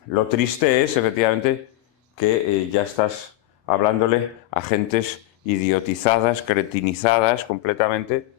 Lo triste es, efectivamente, que ya estás hablándole a gentes idiotizadas, cretinizadas completamente,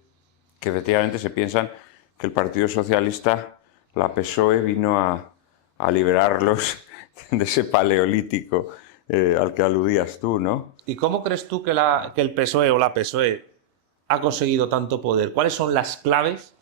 que efectivamente se piensan que el Partido Socialista, la PSOE, vino a liberarlos de ese paleolítico al que aludías tú, ¿no? ¿Y cómo crees tú que el PSOE o la PSOE ha conseguido tanto poder? ¿Cuáles son las claves?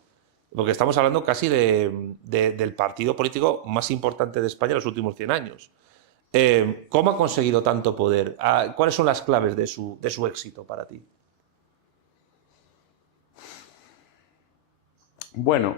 Porque estamos hablando casi del partido político más importante de España en los últimos 100 años. ¿Cómo ha conseguido tanto poder? ¿Cuáles son las claves de su éxito para ti? Bueno,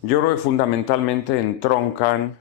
yo creo que fundamentalmente entroncan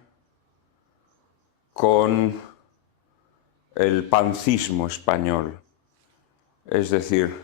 con el pancismo español. Es decir,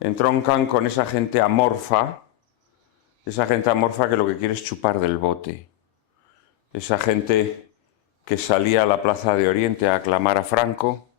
entroncan con esa gente amorfa que lo que quiere es chupar del bote. Esa gente que salía a la Plaza de Oriente a aclamar a Franco,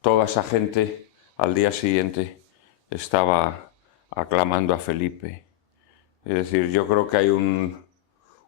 toda esa gente al día siguiente estaba aclamando a Felipe. Es decir, yo creo que hay un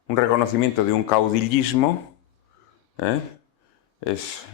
reconocimiento de un caudillismo, es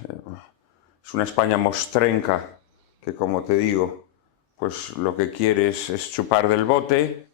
una España mostrenca que, como te digo, pues lo que quiere es chupar del bote,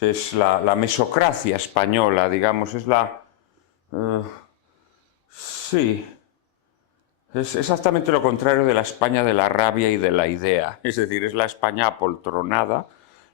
es la mesocracia española, digamos, es la... sí, es exactamente lo contrario de la España de la rabia y de la idea, es decir, es la España apoltronada,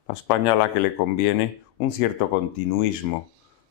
la España a la que le conviene un cierto continuismo,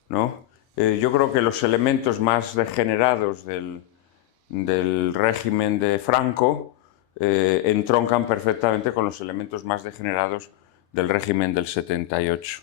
¿no? Yo creo que los elementos más degenerados del régimen de Franco entroncan perfectamente con los elementos más degenerados del régimen del 78.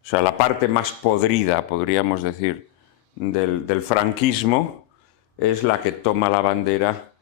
O sea, la parte más podrida, podríamos decir, del franquismo es la que toma la bandera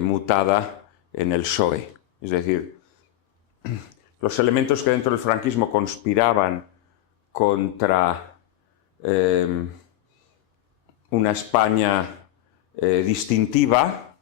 mutada en el PSOE. Es decir, los elementos que dentro del franquismo conspiraban contra una España distintiva,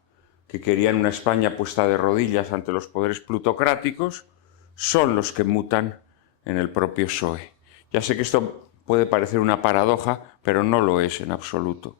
que querían una España puesta de rodillas ante los poderes plutocráticos, son los que mutan en el propio PSOE. Ya sé que esto puede parecer una paradoja, pero no lo es en absoluto.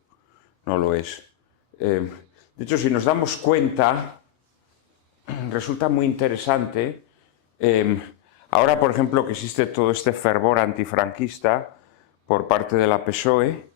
No lo es. De hecho, si nos damos cuenta, resulta muy interesante. Ahora, por ejemplo, que existe todo este fervor antifranquista por parte de la PSOE,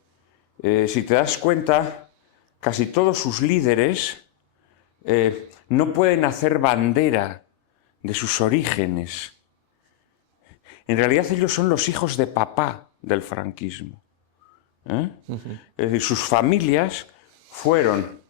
si te das cuenta, casi todos sus líderes no pueden hacer bandera de sus orígenes. En realidad ellos son los hijos de papá del franquismo. Es decir, sus familias fueron,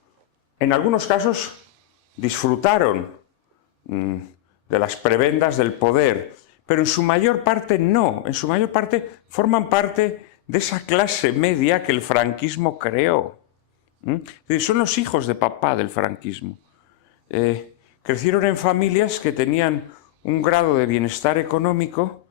en algunos casos, disfrutaron de las prebendas del poder, pero en su mayor parte no, en su mayor parte forman parte de esa clase media que el franquismo creó. Es decir, son los hijos de papá del franquismo. Crecieron en familias que tenían un grado de bienestar económico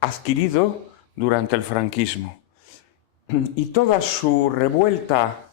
adquirido durante el franquismo. Y toda su revuelta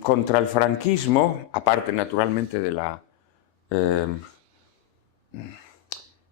contra el franquismo, aparte naturalmente de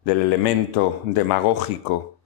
del elemento demagógico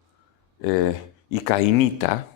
y cainita,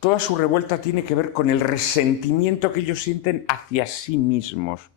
toda su revuelta tiene que ver con el resentimiento que ellos sienten hacia sí mismos,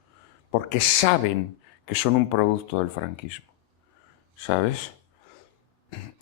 porque saben que son un producto del franquismo. ¿Sabes?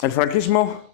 El franquismo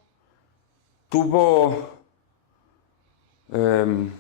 el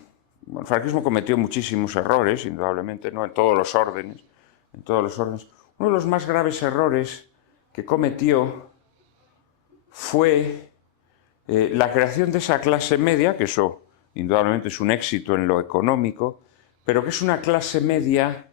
franquismo cometió muchísimos errores, indudablemente, ¿no? En todos los órdenes. Uno de los más graves errores que cometió fue la creación de esa clase media, que eso indudablemente es un éxito en lo económico, pero que es una clase media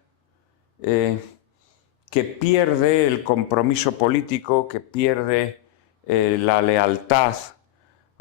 que pierde el compromiso político, que pierde la lealtad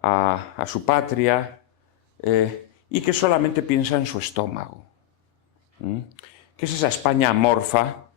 a su patria y que solamente piensa en su estómago. Que es esa España amorfa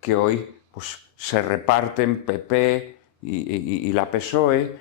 que hoy pues, se reparten PP y la PSOE,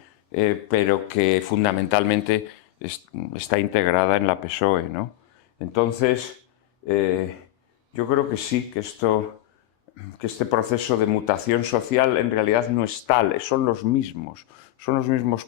pero que fundamentalmente está integrada en la PSOE, ¿no? Entonces, yo creo que sí, que este proceso de mutación social en realidad no es tal, son los mismos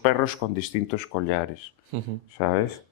perros con distintos collares, ¿sabes?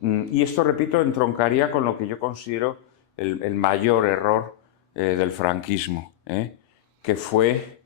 Y esto, repito, entroncaría con lo que yo considero el mayor error del franquismo, que fue...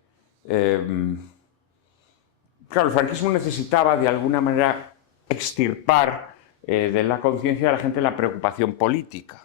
Claro, el franquismo necesitaba de alguna manera extirpar de la conciencia de la gente la preocupación política.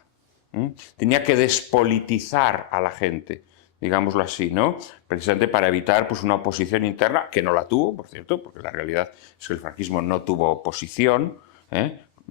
Tenía que despolitizar a la gente, digámoslo así, ¿no? Precisamente para evitar pues, una oposición interna, que no la tuvo, por cierto, porque la realidad es que el franquismo no tuvo oposición,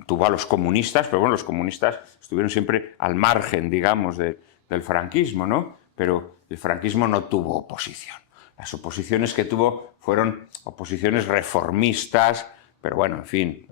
tuvo a los comunistas, pero bueno, los comunistas estuvieron siempre al margen, digamos, del franquismo, ¿no? Pero el franquismo no tuvo oposición. Las oposiciones que tuvo fueron oposiciones reformistas, pero bueno, en fin.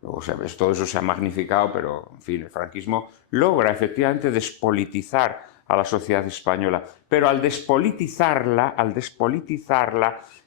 Luego todo eso se ha magnificado, pero en fin, el franquismo logra efectivamente despolitizar a la sociedad española. Pero al despolitizarla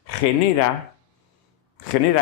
genera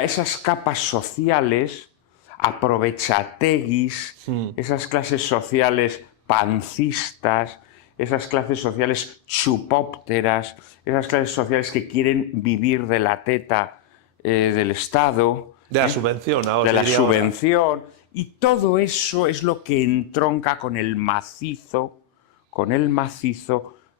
esas capas sociales, aprovechateguis, esas clases sociales pancistas, esas clases sociales chupópteras, esas clases sociales que quieren vivir de la teta del Estado. De la subvención, ahora. De la subvención. Y todo eso es lo que entronca con el macizo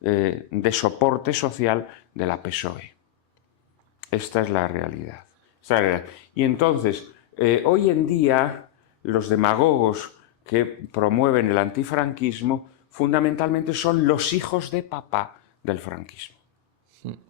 de soporte social de la PSOE. Esta es la realidad. Y entonces, hoy en día, los demagogos que promueven el antifranquismo fundamentalmente son los hijos de papá del franquismo.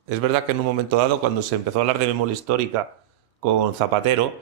Es verdad que en un momento dado, cuando se empezó a hablar de memoria histórica con Zapatero,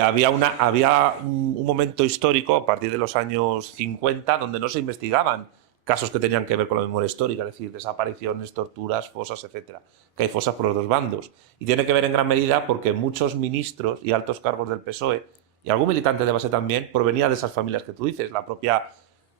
había un momento histórico a partir de los años 50 donde no se investigaban casos que tenían que ver con la memoria histórica, es decir, desapariciones, torturas, fosas, etcétera. Que hay fosas por los dos bandos. Y tiene que ver en gran medida porque muchos ministros y altos cargos del PSOE, y algún militante de base también, provenía de esas familias que tú dices. La propia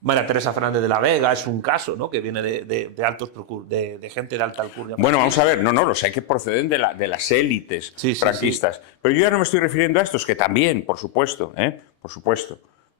María Teresa Fernández de la Vega es un caso, ¿no? Que viene de gente de alta alcurnia. Bueno, vamos a ver, no, los hay que proceden de las élites franquistas. Sí. Pero yo ya no me estoy refiriendo a estos, que también, por supuesto,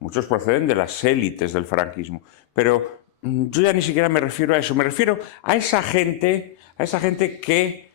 muchos proceden de las élites del franquismo. Pero yo ya ni siquiera me refiero a eso, me refiero a esa gente que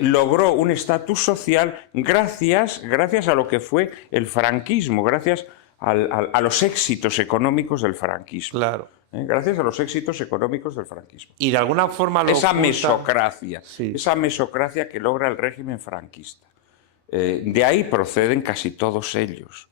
logró un estatus social gracias a lo que fue el franquismo, gracias a los éxitos económicos del franquismo. Claro. Gracias a los éxitos económicos del franquismo. Y de alguna forma esa mesocracia que logra el régimen franquista. De ahí proceden casi todos ellos.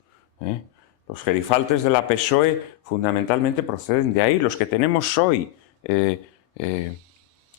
Los gerifaltes de la PSOE fundamentalmente proceden de ahí. Los que tenemos hoy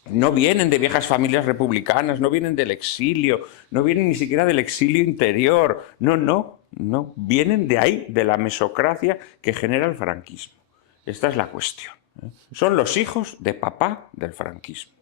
no vienen de viejas familias republicanas, no vienen del exilio, no vienen ni siquiera del exilio interior. No, vienen de ahí, de la mesocracia que genera el franquismo. Esta es la cuestión. Son los hijos de papá del franquismo.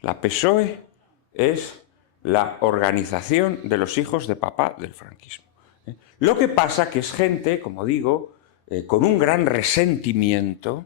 La PSOE es la organización de los hijos de papá del franquismo. Lo que pasa que es gente, como digo, con un gran resentimiento,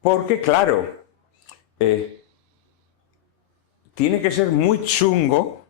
porque, claro, tiene que ser muy chungo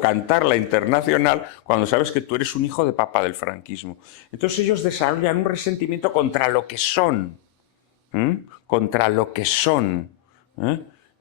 cantar la Internacional cuando sabes que tú eres un hijo de papá del franquismo. Entonces ellos desarrollan un resentimiento contra lo que son.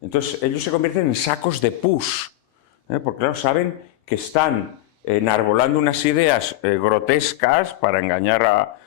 Entonces ellos se convierten en sacos de pus. Porque, claro, saben que están enarbolando unas ideas grotescas para engañar a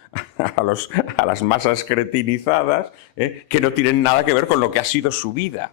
las masas cretinizadas, que no tienen nada que ver con lo que ha sido su vida.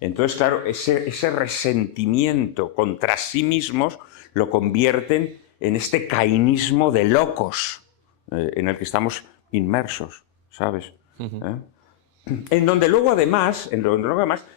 Entonces, claro, ese resentimiento contra sí mismos lo convierten en este cainismo de locos en el que estamos inmersos, ¿sabes? En donde luego además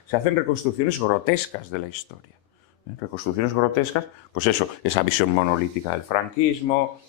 se hacen reconstrucciones grotescas de la historia. Reconstrucciones grotescas, pues eso, esa visión monolítica del franquismo,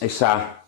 esas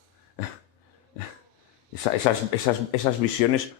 visiones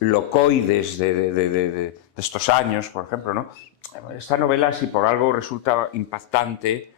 locoides de estos años, por ejemplo, ¿no? Esta novela, si por algo resulta impactante,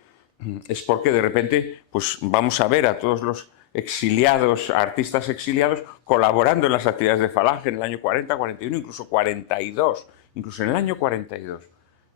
es porque de repente pues, vamos a ver a todos los exiliados, artistas exiliados, colaborando en las actividades de Falange en el año 40, 41, incluso 42, incluso en el año 42.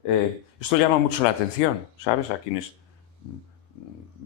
Esto llama mucho la atención, ¿sabes? A quienes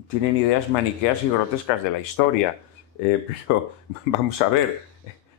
tienen ideas maniqueas y grotescas de la historia, pero vamos a ver,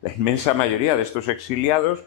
la inmensa mayoría de estos exiliados,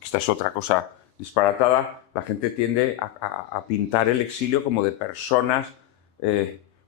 esta es otra cosa disparatada, la gente tiende a pintar el exilio como de personas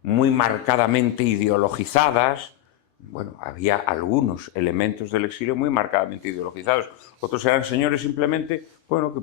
muy marcadamente ideologizadas. Bueno, había algunos elementos del exilio muy marcadamente ideologizados. Otros eran señores simplemente, bueno, que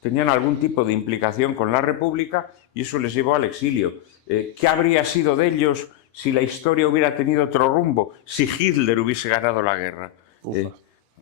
tenían algún tipo de implicación con la República y eso les llevó al exilio. ¿Qué habría sido de ellos si la historia hubiera tenido otro rumbo? Si Hitler hubiese ganado la guerra.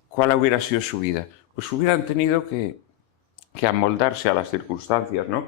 ¿Cuál hubiera sido su vida? Pues hubieran tenido que amoldarse a las circunstancias, ¿no?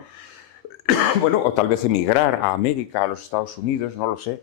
Bueno, o tal vez emigrar a América, a los Estados Unidos, no lo sé.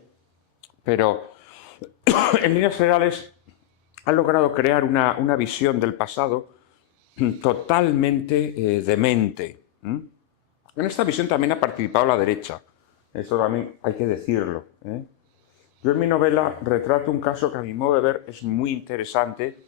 Pero en líneas generales han logrado crear una visión del pasado totalmente demente. En esta visión también ha participado la derecha. Esto también hay que decirlo. Yo en mi novela retrato un caso que a mi modo de ver es muy interesante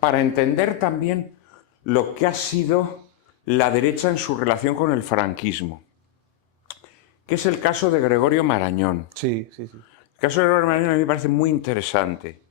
para entender también lo que ha sido la derecha en su relación con el franquismo, que es el caso de Gregorio Marañón. Sí. El caso de Gregorio Marañón a mí me parece muy interesante.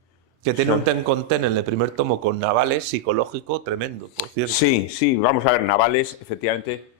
Que tiene un ten con ten en el primer tomo con Navales psicológico tremendo, por cierto. Sí, vamos a ver, Navales, efectivamente,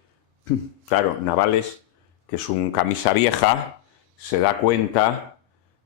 claro, Navales, que es un camisa vieja, se da cuenta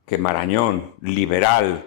que Marañón, liberal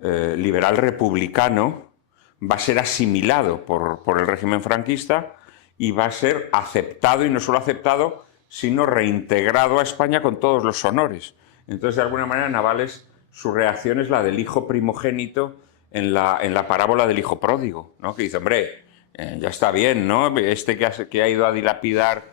republicano, va a ser asimilado por el régimen franquista y va a ser aceptado, y no solo aceptado, sino reintegrado a España con todos los honores. Entonces, de alguna manera, Navales, su reacción es la del hijo primogénito en la parábola del hijo pródigo, ¿no? Que dice, hombre, ya está bien, ¿no? Este que ha ido a dilapidar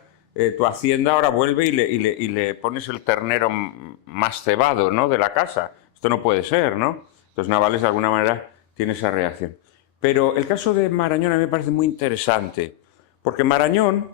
tu hacienda ahora vuelve y le pones el ternero más cebado, ¿no?, de la casa. Esto no puede ser, ¿no? Entonces Navales de alguna manera tiene esa reacción. Pero el caso de Marañón a mí me parece muy interesante, porque Marañón,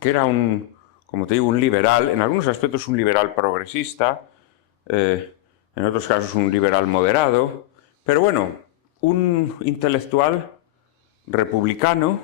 que era como te digo, un liberal, en algunos aspectos un liberal progresista, en otros casos un liberal moderado, pero bueno, un intelectual republicano,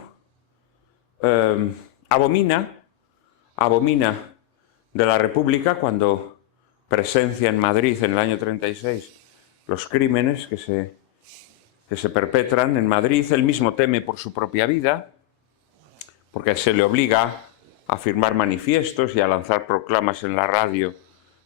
abomina de la República cuando presencia en Madrid en el año 36 los crímenes que se perpetran en Madrid. Él mismo teme por su propia vida, porque se le obliga a firmar manifiestos y a lanzar proclamas en la radio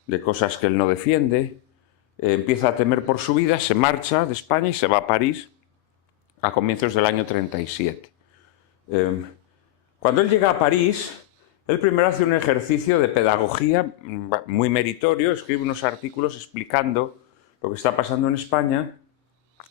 de cosas que él no defiende. Empieza a temer por su vida, se marcha de España y se va a París a comienzos del año 37. Cuando él llega a París, él primero hace un ejercicio de pedagogía muy meritorio, escribe unos artículos explicando lo que está pasando en España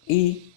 y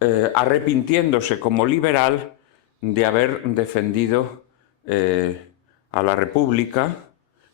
arrepintiéndose como liberal de haber defendido a la República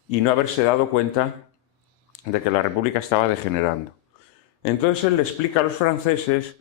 y no haberse dado cuenta de que la República estaba degenerando. Entonces él le explica a los franceses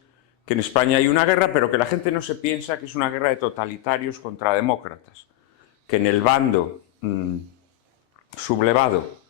que en España hay una guerra, pero que la gente no se piensa que es una guerra de totalitarios contra demócratas, que en el bando sublevado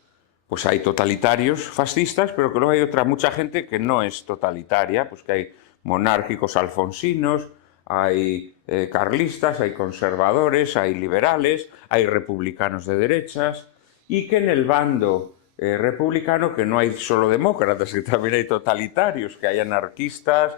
pues hay totalitarios fascistas, pero que luego hay mucha gente que no es totalitaria, pues que hay monárquicos alfonsinos, hay carlistas, hay conservadores, hay liberales, hay republicanos de derechas, y que en el bando republicano que no hay solo demócratas, que también hay totalitarios, que hay anarquistas,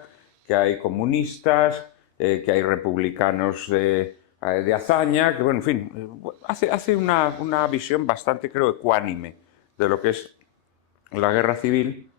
que hay comunistas, que hay republicanos de hazaña, que bueno, en fin, hace una visión bastante, creo, ecuánime de lo que es la guerra civil,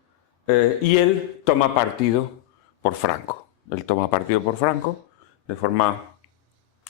y él toma partido por Franco. Él toma partido por Franco de forma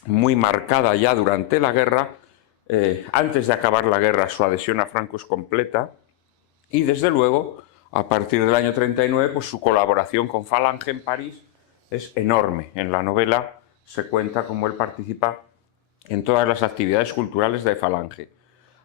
muy marcada ya durante la guerra. Antes de acabar la guerra su adhesión a Franco es completa y desde luego a partir del año 39 pues su colaboración con Falange en París es enorme. En la novela se cuenta cómo él participa en todas las actividades culturales de Falange,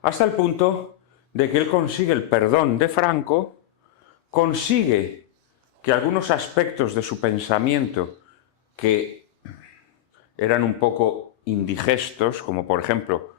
hasta el punto de que él consigue el perdón de Franco, consigue que algunos aspectos de su pensamiento que eran un poco indigestos, como por ejemplo,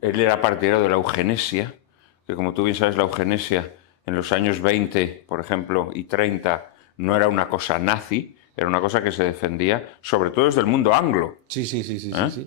él era partidario de la eugenesia, que como tú bien sabes, la eugenesia en los años 20, por ejemplo, y 30, no era una cosa nazi, era una cosa que se defendía sobre todo desde el mundo anglo. Sí.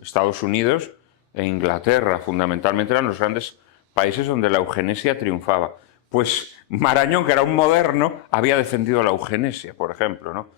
Estados Unidos e Inglaterra, fundamentalmente, eran los grandes países donde la eugenesia triunfaba. Pues Marañón, que era un moderno, había defendido la eugenesia, por ejemplo, ¿no?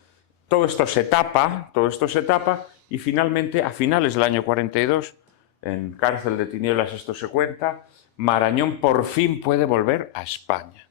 Todo esto se tapa, y finalmente, a finales del año 42, en Cárcel de Tinieblas esto se cuenta, Marañón por fin puede volver a España.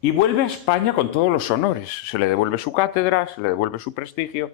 Y vuelve a España con todos los honores. Se le devuelve su cátedra, se le devuelve su prestigio,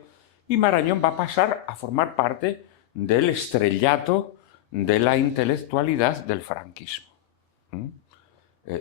y Marañón va a pasar a formar parte del estrellato de la intelectualidad del franquismo.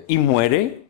Y muere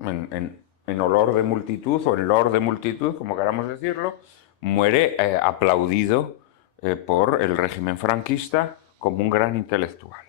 en olor de multitud, o en olor de multitud, como queramos decirlo, muere aplaudido por el régimen franquista como un gran intelectual.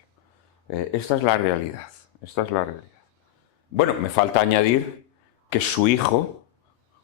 Esta es la realidad, Bueno, me falta añadir que su hijo,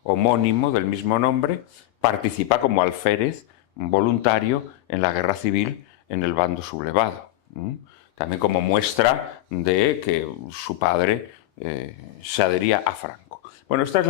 homónimo del mismo nombre, participa como alférez voluntario en la guerra civil en el bando sublevado. También como muestra de que su padre se adhería a Franco. Bueno, esta es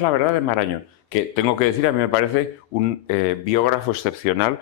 la verdad de Marañón, que tengo que decir, a mí me parece un biógrafo excepcional,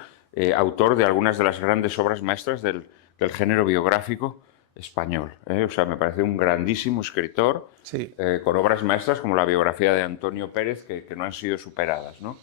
autor de algunas de las grandes obras maestras del género biográfico español. O sea, me parece un grandísimo escritor, Sí. Con obras maestras como la biografía de Antonio Pérez, que no han sido superadas, ¿no?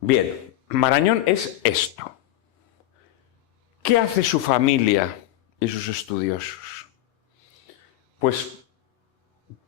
Bien, Marañón es esto. ¿Qué hace su familia y sus estudiosos? Pues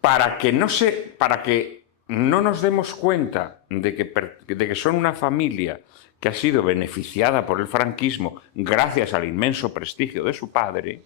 para que no nos demos cuenta de que son una familia que ha sido beneficiada por el franquismo gracias al inmenso prestigio de su padre,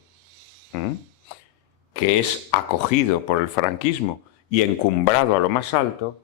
que es acogido por el franquismo y encumbrado a lo más alto,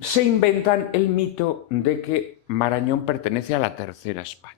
se inventan el mito de que Marañón pertenece a la Tercera España.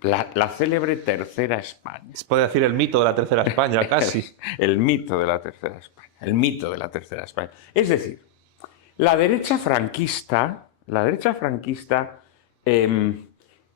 La célebre Tercera España. Se puede decir el mito de la Tercera España, casi. El mito de la Tercera España. El mito de la Tercera España. Es decir, la derecha franquista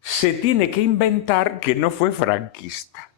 se tiene que inventar que no fue franquista.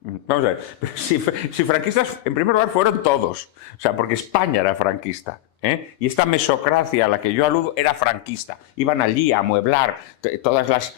Vamos a ver, si franquistas, en primer lugar, fueron todos. O sea, porque España era franquista. Y esta mesocracia a la que yo aludo era franquista. Iban allí a amueblar todas las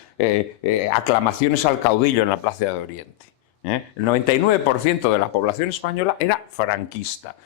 aclamaciones al caudillo en la Plaza de Oriente. El 99% de la población española era franquista,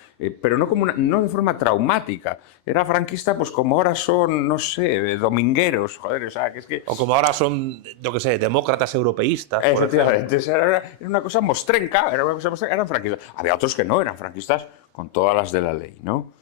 pero no de forma traumática. Era franquista, pues como ahora son, no sé, domingueros, joder, o sea, que es que... O como ahora son, yo qué sé, demócratas europeístas. Efectivamente, era una cosa mostrenca, eran franquistas. Había otros que no, eran franquistas con todas las de la ley, ¿no?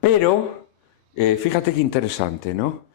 Pero, fíjate qué interesante, ¿no?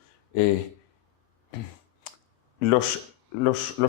Los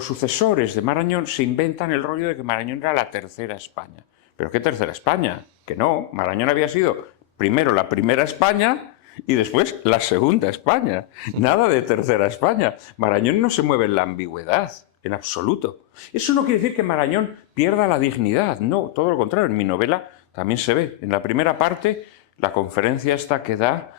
sucesores de Marañón se inventan el rollo de que Marañón era la Tercera España. ¿Pero qué Tercera España? Que no, Marañón había sido primero la Primera España y después la Segunda España. Nada de Tercera España. Marañón no se mueve en la ambigüedad, en absoluto. Eso no quiere decir que Marañón pierda la dignidad, no, todo lo contrario. En mi novela también se ve. En la primera parte, la conferencia esta que da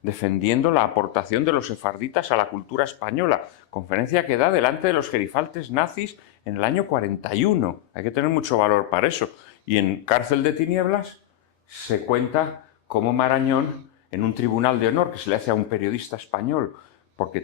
defendiendo la aportación de los sefarditas a la cultura española. Conferencia que da delante de los gerifaltes nazis en el año 41. Hay que tener mucho valor para eso. Y en Cárcel de Tinieblas se cuenta cómo Marañón, en un tribunal de honor que se le hace a un periodista español porque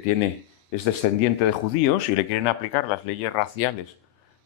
es descendiente de judíos y le quieren aplicar las leyes raciales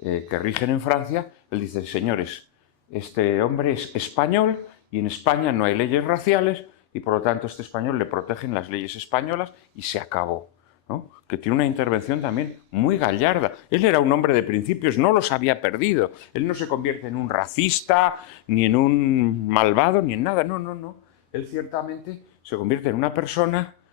que rigen en Francia, él dice, señores, este hombre es español y en España no hay leyes raciales y por lo tanto este español le protegen las leyes españolas y se acabó, ¿no? Que tiene una intervención también muy gallarda. Él era un hombre de principios, no los había perdido. Él no se convierte en un racista, ni en un malvado, ni en nada. No. Él ciertamente se convierte en una persona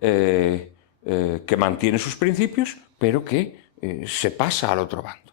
que mantiene sus principios, pero que se pasa al otro bando.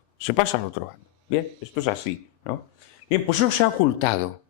Bien, esto es así, ¿no? Bien, pues eso se ha ocultado.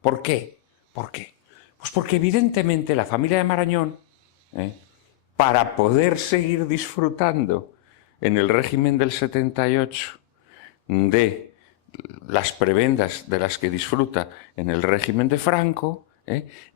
¿Por qué? Pues porque evidentemente la familia de Marañón, para poder seguir disfrutando en el régimen del 78 de las prebendas de las que disfruta en el régimen de Franco,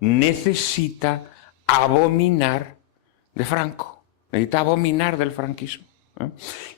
necesita abominar de Franco, necesita abominar del franquismo.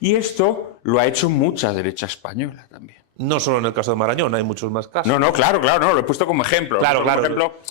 Y esto lo ha hecho mucha derecha española también. No solo en el caso de Marañón, hay muchos más casos. Claro, lo he puesto como ejemplo. Claro,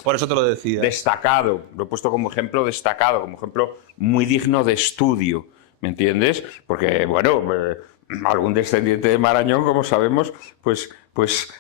por eso te lo decía. Destacado, lo he puesto como ejemplo destacado, como ejemplo muy digno de estudio, ¿me entiendes? Porque, bueno, algún descendiente de Marañón, como sabemos, pues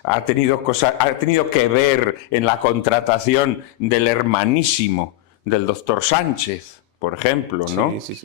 ha tenido que ver en la contratación del hermanísimo del doctor Sánchez, por ejemplo, ¿no? Sí.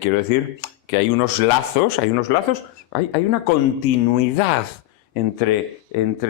Quiero decir que hay unos lazos, hay una continuidad entre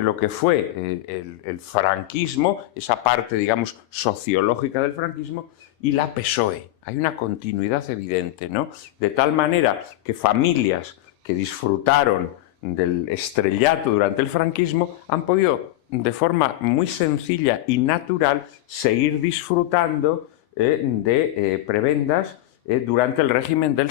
lo que fue el franquismo, esa parte, digamos, sociológica del franquismo, y la PSOE. Hay una continuidad evidente, ¿no? De tal manera que familias que disfrutaron del estrellato durante el franquismo han podido, de forma muy sencilla y natural, seguir disfrutando de prebendas durante el régimen del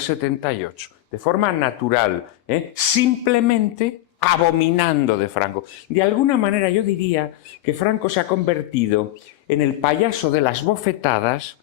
78. De forma natural, simplemente abominando de Franco. De alguna manera yo diría que Franco se ha convertido en el payaso de las bofetadas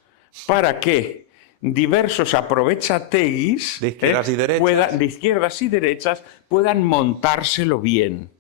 para que diversos aprovechateguis de izquierdas y derechas puedan montárselo bien.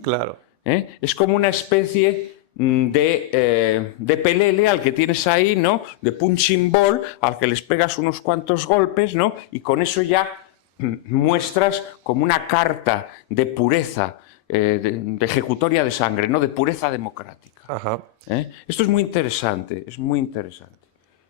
Claro. Es como una especie de pelele al que tienes ahí, ¿no? De punching ball, al que les pegas unos cuantos golpes, ¿no? Y con eso ya muestras como una carta de pureza, de ejecutoria de sangre, ¿no? De pureza democrática. Ajá. Esto es muy interesante,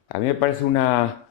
A mí me parece una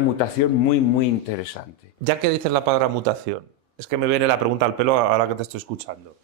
mutación muy, muy interesante. Ya que dices la palabra mutación, es que me viene la pregunta al pelo ahora que te estoy escuchando.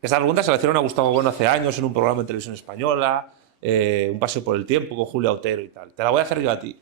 Esta pregunta se la hicieron a Gustavo Bueno hace años en un programa de televisión española, Un paseo por el tiempo con Julia Otero y tal. Te la voy a hacer yo a ti.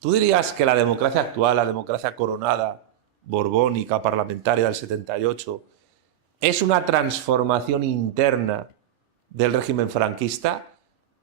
¿Tú dirías que la democracia actual, la democracia coronada, borbónica, parlamentaria del 78, es una transformación interna del régimen franquista?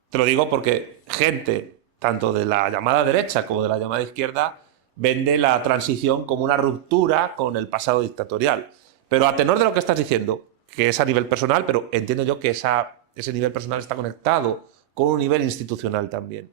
Te lo digo porque gente, tanto de la llamada derecha como de la llamada izquierda, vende la transición como una ruptura con el pasado dictatorial. Pero a tenor de lo que estás diciendo, que es a nivel personal, pero entiendo yo que ese nivel personal está conectado con un nivel institucional también.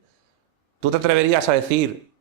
¿Tú te atreverías a decir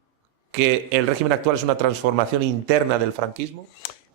que el régimen actual es una transformación interna del franquismo?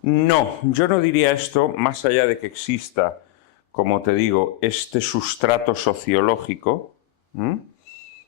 No, yo no diría esto, más allá de que exista, como te digo, este sustrato sociológico,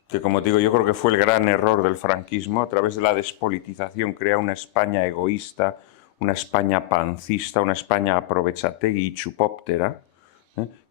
que como te digo, yo creo que fue el gran error del franquismo. A través de la despolitización crea una España egoísta, una España pancista, una España aprovechategui y chupóptera,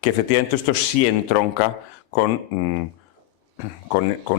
que efectivamente esto sí entronca con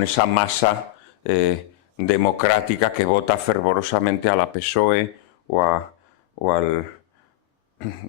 esa masa democrática que vota fervorosamente a la PSOE o a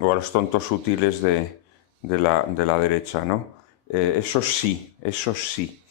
los tontos útiles de la derecha, ¿no? Eso sí, eso sí.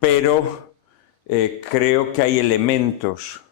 Pero creo que hay elementos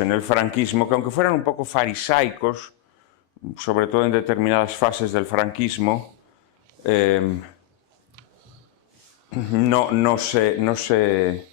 en el franquismo que, aunque fueran un poco farisaicos, sobre todo en determinadas fases del franquismo, no se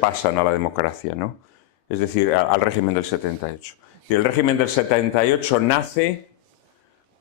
pasan a la democracia, ¿no? Es decir, al régimen del 78. Y el régimen del 78 nace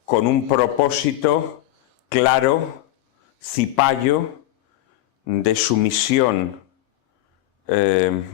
con un propósito claro, cipayo, de sumisión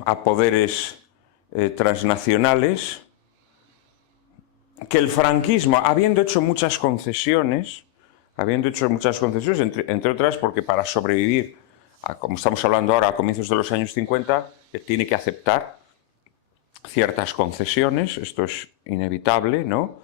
a poderes transnacionales, que el franquismo, habiendo hecho muchas concesiones, entre otras porque para sobrevivir, como estamos hablando ahora, a comienzos de los años 50, tiene que aceptar ciertas concesiones, esto es inevitable, ¿no?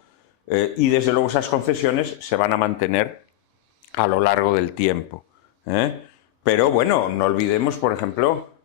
Y desde luego esas concesiones se van a mantener a lo largo del tiempo. Pero bueno, no olvidemos, por ejemplo,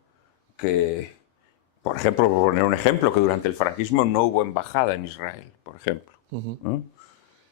por poner un ejemplo, que durante el franquismo no hubo embajada en Israel, por ejemplo.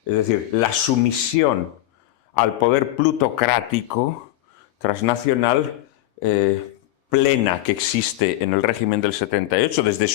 Es decir, la sumisión al poder plutocrático transnacional plena que existe en el régimen del 78, desde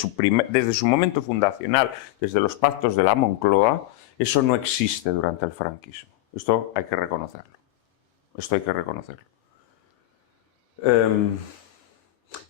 su momento fundacional, desde los pactos de la Moncloa, eso no existe durante el franquismo. Esto hay que reconocerlo.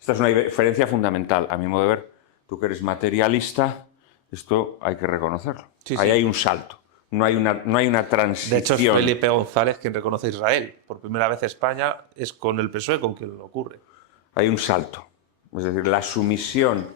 Esta es una diferencia fundamental, a mi modo de ver. Tú que eres materialista, esto hay que reconocerlo. Sí, Ahí sí. hay un salto. No hay una transición. De hecho, es Felipe González quien reconoce a Israel. Por primera vez España es con el PSOE con quien lo ocurre. Hay un salto. Es decir, la sumisión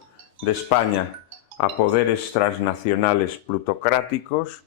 de España a poderes transnacionales plutocráticos,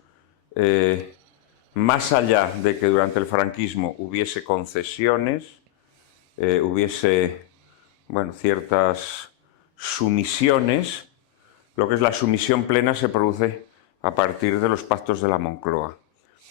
más allá de que durante el franquismo hubiese concesiones, hubiese ciertas sumisiones, lo que es la sumisión plena se produce a partir de los pactos de la Moncloa.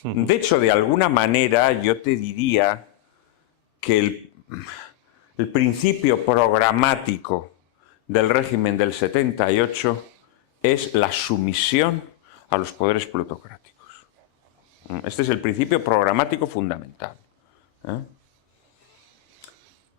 De hecho, de alguna manera, yo te diría que el principio programático del régimen del 78 es la sumisión a los poderes plutocráticos. Este es el principio programático fundamental.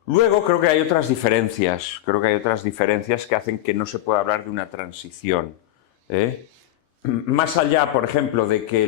Luego creo que hay otras diferencias. Que hacen que no se pueda hablar de una transición. Más allá, por ejemplo, de que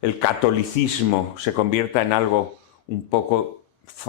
el catolicismo se convierta en algo un poco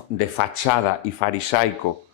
de fachada y farisaico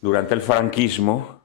durante el franquismo,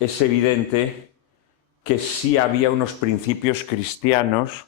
es evidente que sí había unos principios cristianos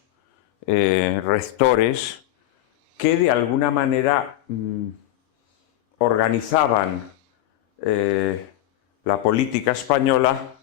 rectores que de alguna manera organizaban la política española,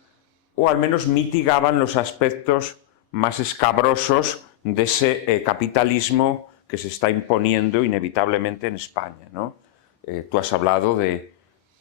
o al menos mitigaban los aspectos más escabrosos de ese capitalismo que se está imponiendo inevitablemente en España, ¿no? Tú has hablado de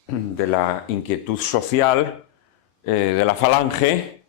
la inquietud social de la Falange,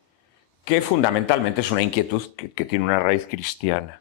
que fundamentalmente es una inquietud que tiene una raíz cristiana,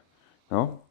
¿no?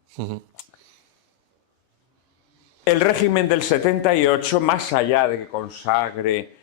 El régimen del 78, más allá de que consagre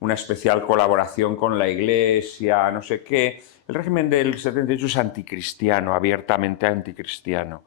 una especial colaboración con la Iglesia, no sé qué, el régimen del 78 es anticristiano, abiertamente anticristiano.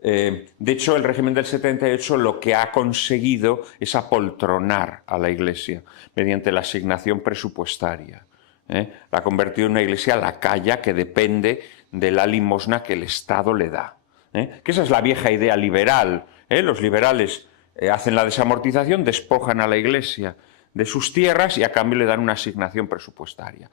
De hecho, el régimen del 78 lo que ha conseguido es apoltronar a la Iglesia mediante la asignación presupuestaria. La ha convertido en una iglesia lacaya que depende de la limosna que el Estado le da. Que esa es la vieja idea liberal. Los liberales hacen la desamortización, despojan a la Iglesia de sus tierras y a cambio le dan una asignación presupuestaria.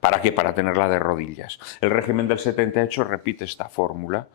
¿Para qué? Para tenerla de rodillas. El régimen del 78 repite esta fórmula.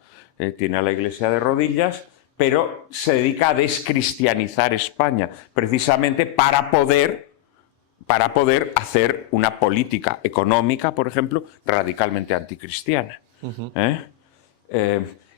Tiene a la Iglesia de rodillas, pero se dedica a descristianizar España, precisamente para poder hacer una política económica, por ejemplo, radicalmente anticristiana.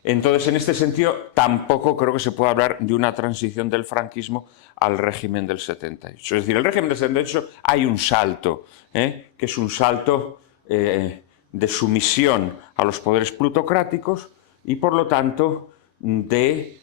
Entonces, en este sentido, tampoco creo que se pueda hablar de una transición del franquismo al régimen del 78. Es decir, el régimen del 78 hay un salto, que es un salto de sumisión a los poderes plutocráticos y, por lo tanto, de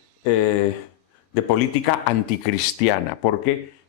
política anticristiana, porque,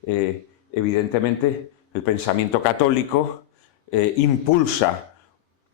evidentemente, el pensamiento católico impulsa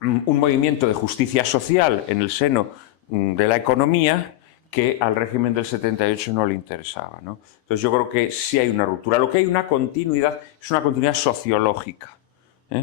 un movimiento de justicia social en el seno de la economía que al régimen del 78 no le interesaba, ¿no? Entonces yo creo que sí hay una ruptura. Lo que hay una continuidad es una continuidad sociológica,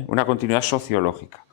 una continuidad sociológica,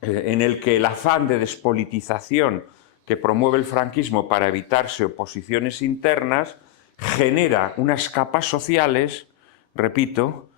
en el que el afán de despolitización que promueve el franquismo para evitarse oposiciones internas genera unas capas sociales, repito,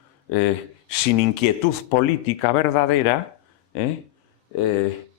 sin inquietud política verdadera,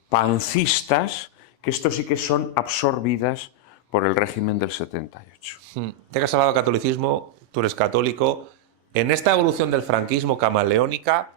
pancistas, que esto sí que son absorbidas por el régimen del 78. Ya que has hablado de catolicismo, tú eres católico. En esta evolución del franquismo camaleónica,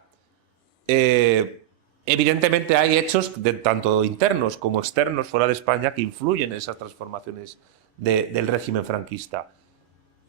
evidentemente hay hechos tanto internos como externos fuera de España que influyen en esas transformaciones del régimen franquista.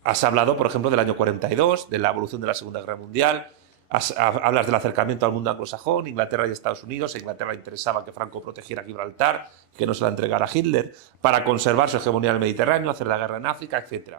Has hablado, por ejemplo, del año 42, de la evolución de la Segunda Guerra Mundial. Hablas del acercamiento al mundo anglosajón, Inglaterra y Estados Unidos. A Inglaterra le interesaba que Franco protegiera Gibraltar, que no se la entregara a Hitler, para conservar su hegemonía en el Mediterráneo, hacer la guerra en África, etc.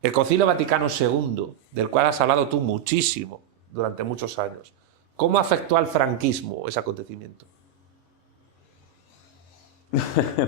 El Concilio Vaticano II, del cual has hablado tú muchísimo durante muchos años, ¿cómo afectó al franquismo ese acontecimiento?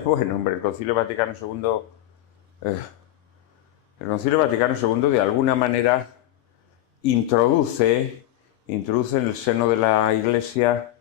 Bueno, hombre, el Concilio Vaticano II... El Concilio Vaticano II, de alguna manera, introduce en el seno de la Iglesia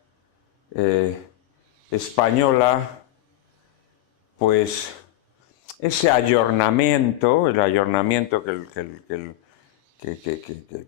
española, pues, ese ayornamiento, el ayornamiento que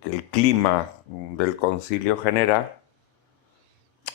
el clima del concilio genera,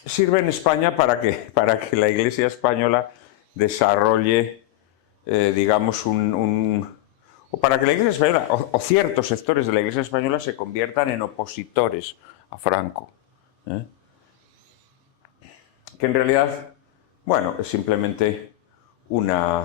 sirve en España para que la Iglesia española desarrolle, digamos, o para que la Iglesia española, o ciertos sectores de la Iglesia española, se conviertan en opositores a Franco. Que en realidad, bueno, es simplemente una...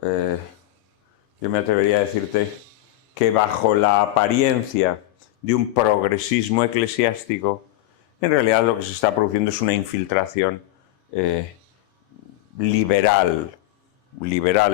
yo me atrevería a decirte que bajo la apariencia de un progresismo eclesiástico, en realidad lo que se está produciendo es una infiltración liberal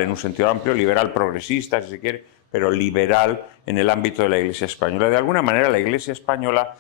en un sentido amplio, liberal progresista, si se quiere, pero liberal en el ámbito de la Iglesia española. De alguna manera, la Iglesia española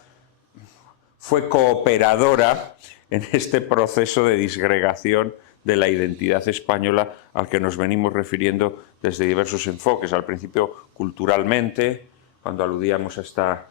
fue cooperadora en este proceso de disgregación de la identidad española al que nos venimos refiriendo desde diversos enfoques. Al principio, culturalmente, cuando aludíamos a esta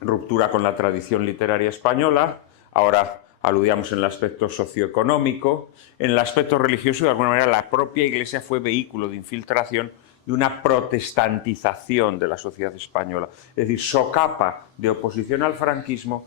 ruptura con la tradición literaria española, ahora aludíamos en el aspecto socioeconómico, en el aspecto religioso. De alguna manera, la propia Iglesia fue vehículo de infiltración de una protestantización de la sociedad española. Es decir, socapa de oposición al franquismo,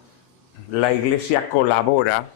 la Iglesia colabora,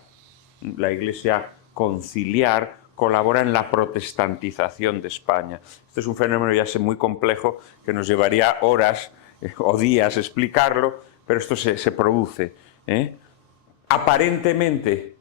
la Iglesia conciliar, colabora en la protestantización de España. Este es un fenómeno ya sé muy complejo que nos llevaría horas o días explicarlo, pero esto se produce. Aparentemente,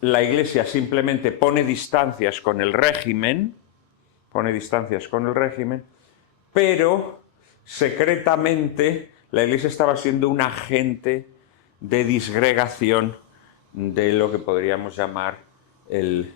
la Iglesia simplemente pone distancias con el régimen, pero secretamente la Iglesia estaba siendo un agente de disgregación de lo que podríamos llamar el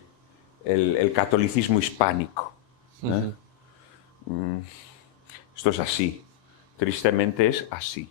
catolicismo hispánico. Esto es así. Tristemente es así.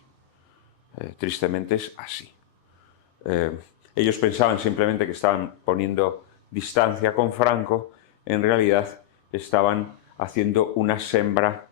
Ellos pensaban simplemente que estaban poniendo distancia con Franco, en realidad estaban haciendo una siembra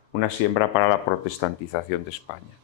para la protestantización de España.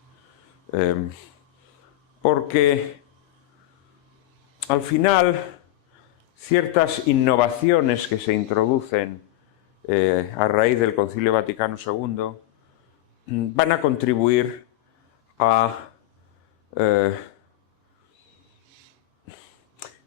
Porque al final ciertas innovaciones que se introducen a raíz del Concilio Vaticano II van a contribuir a... de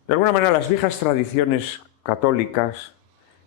alguna manera, las viejas tradiciones católicas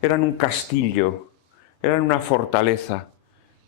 eran un castillo, eran una fortaleza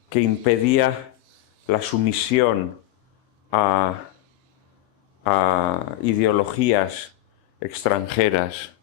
que impedía la sumisión a ideologías extranjeras,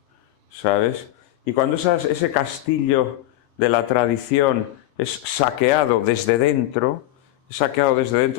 ¿sabes? Y cuando ese castillo de la tradición es saqueado desde dentro,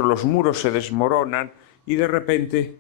los muros se desmoronan y de repente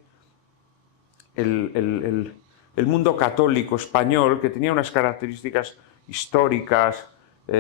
el mundo católico español, que tenía unas características históricas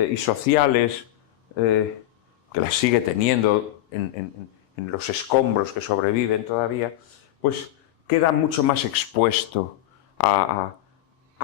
y sociales, que las sigue teniendo en los escombros que sobreviven todavía, pues queda mucho más expuesto a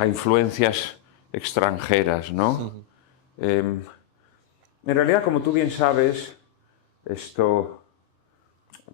influencias extranjeras, ¿no? En realidad, como tú bien sabes, esto,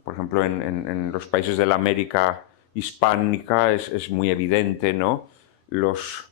por ejemplo, en los países de la América hispánica es muy evidente, ¿no? Los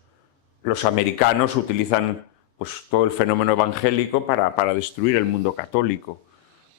americanos utilizan pues, todo el fenómeno evangélico para destruir el mundo católico.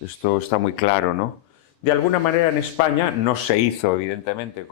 Esto está muy claro, ¿no? De alguna manera en España no se hizo, evidentemente,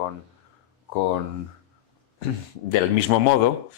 del mismo modo,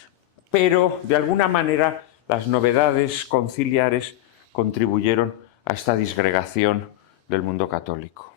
pero de alguna manera las novedades conciliares contribuyeron a esta disgregación del mundo católico.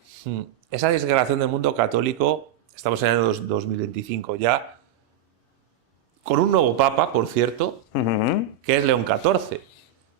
Esa disgregación del mundo católico, estamos en el año 2025 ya, con un nuevo papa, por cierto, que es León XIV,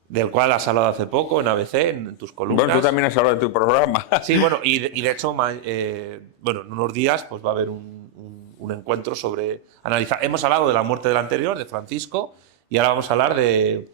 del cual has hablado hace poco en ABC, en tus columnas. Bueno, tú también has hablado de tu programa. Sí, bueno, y de hecho, bueno, en unos días pues va a haber un encuentro sobre analizar. Hemos hablado de la muerte del anterior, de Francisco, y ahora vamos a hablar de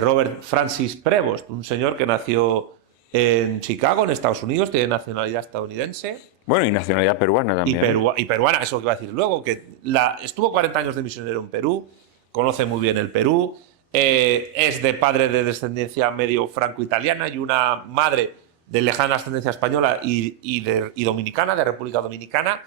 Robert Francis Prevost, un señor que nació en Chicago, en Estados Unidos, tiene nacionalidad estadounidense. Bueno, y nacionalidad peruana también. Y peruana, eso que iba a decir luego, que estuvo 40 años de misionero en Perú, conoce muy bien el Perú, es de padre de descendencia medio franco-italiana y una madre de lejana ascendencia española y dominicana, de República Dominicana.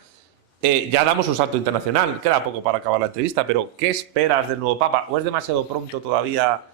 Ya damos un salto internacional, queda poco para acabar la entrevista, pero ¿qué esperas del nuevo Papa? ¿O es demasiado pronto todavía?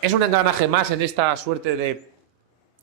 ¿Es un engranaje más en esta suerte de,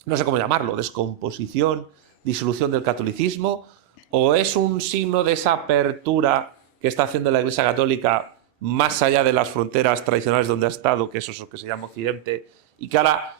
no sé cómo llamarlo, descomposición, disolución del catolicismo? ¿O es un signo de esa apertura que está haciendo la Iglesia Católica más allá de las fronteras tradicionales donde ha estado, que eso es lo que se llama Occidente, y que ahora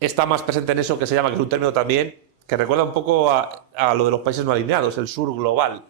está más presente en eso que se llama, que es un término también que recuerda un poco a lo de los países no alineados, el sur global?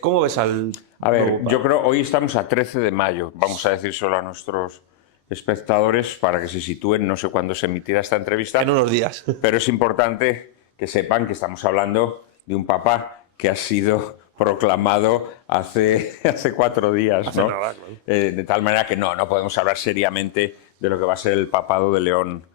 ¿Cómo ves al...? A ver, yo creo hoy estamos a 13 de mayo, vamos a decir solo a nuestros espectadores para que se sitúen, no sé cuándo se emitirá esta entrevista. En unos días. Pero es importante que sepan que estamos hablando de un papa que ha sido proclamado hace 4 días, Hace ¿no? nada, claro. De tal manera que no podemos hablar seriamente de lo que va a ser el papado de León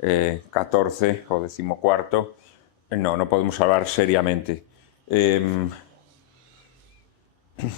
XIV o XIV. No podemos hablar seriamente.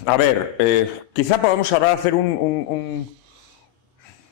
A ver, quizá podamos hacer un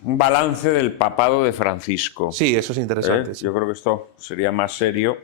balance del papado de Francisco. Sí, eso es interesante. Sí. Yo creo que esto sería más serio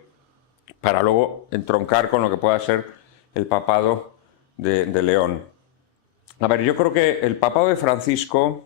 para luego entroncar con lo que pueda ser el papado de León. A ver, yo creo que el papado de Francisco,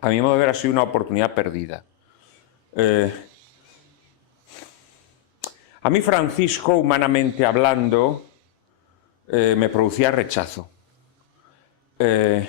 a mi modo de ver, ha sido una oportunidad perdida. A mí Francisco, humanamente hablando, me producía rechazo. Te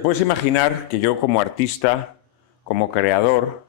puedes imaginar que yo como artista, como creador,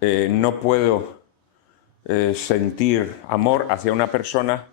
no puedo sentir amor hacia una persona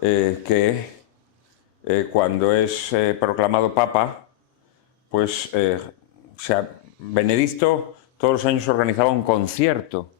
que cuando es proclamado papa, pues Benedicto todos los años organizaba un concierto,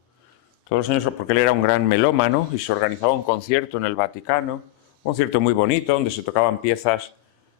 todos los años, porque él era un gran melómano y se organizaba un concierto en el Vaticano, un concierto muy bonito donde se tocaban piezas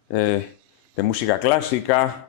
de música clásica.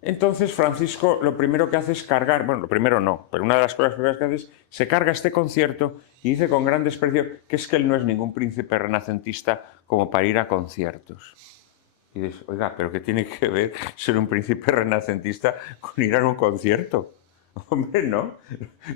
Entonces Francisco lo primero que hace es cargar, bueno, lo primero no, pero una de las cosas primeras que hace es se carga este concierto y dice con gran desprecio que es que él no es ningún príncipe renacentista como para ir a conciertos. Y dices, oiga, ¿pero qué tiene que ver ser un príncipe renacentista con ir a un concierto? Hombre, no.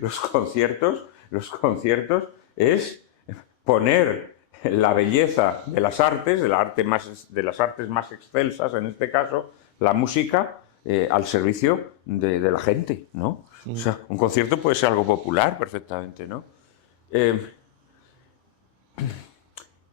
Los conciertos es poner la belleza de las artes, de las artes más excelsas, en este caso, la música, al servicio de la gente, ¿no? O sea, un concierto puede ser algo popular perfectamente, ¿no?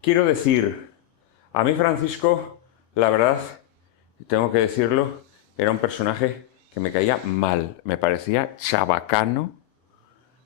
Quiero decir, a mí Francisco, la verdad, tengo que decirlo, era un personaje que me caía mal, me parecía chabacano,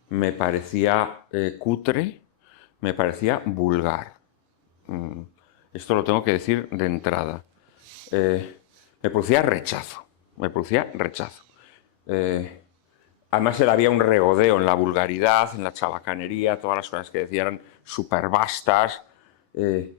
me parecía cutre, me parecía vulgar. Esto lo tengo que decir de entrada. Me producía rechazo, me producía rechazo. Además, él había un regodeo en la vulgaridad, en la chabacanería, todas las cosas que decían eran súper vastas,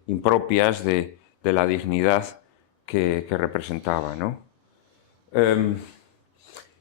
impropias de la dignidad que representaba, ¿no?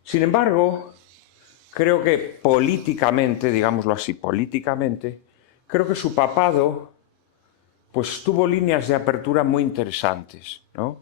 Sin embargo, creo que políticamente, digámoslo así, políticamente, creo que su papado pues tuvo líneas de apertura muy interesantes, ¿no?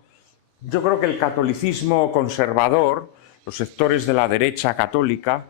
Yo creo que el catolicismo conservador, los sectores de la derecha católica,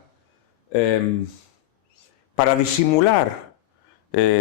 para disimular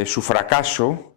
su fracaso,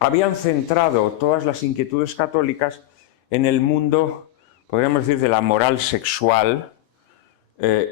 habían centrado todas las inquietudes católicas en el mundo, podríamos decir, de la moral sexual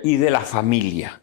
y de la familia.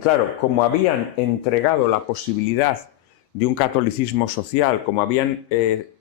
Claro, como habían entregado la posibilidad de un catolicismo social, como habían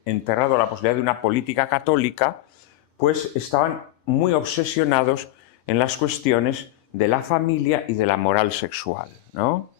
enterrado la posibilidad de una política católica, pues estaban muy obsesionados en las cuestiones de la familia y de la moral sexual, ¿no?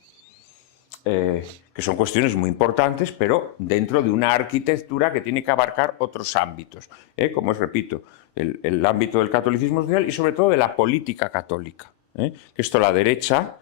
Que son cuestiones muy importantes, pero dentro de una arquitectura que tiene que abarcar otros ámbitos, como es, repito, el ámbito del catolicismo social y sobre todo de la política católica. Que esto la derecha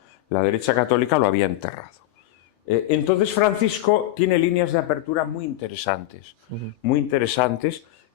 católica lo había enterrado. Entonces Francisco tiene líneas de apertura muy interesantes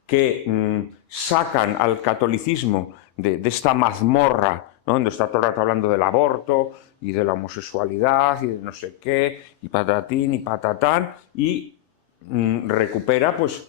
que sacan al catolicismo de esta mazmorra, ¿no? Donde está todo el rato hablando del aborto y de la homosexualidad y de no sé qué, y patatín y patatán, y recupera pues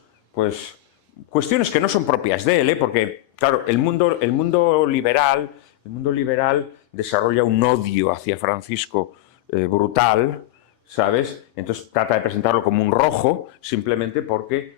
cuestiones que no son propias de él, porque claro, el mundo liberal desarrolla un odio hacia Francisco brutal, ¿sabes? Entonces trata de presentarlo como un rojo, simplemente porque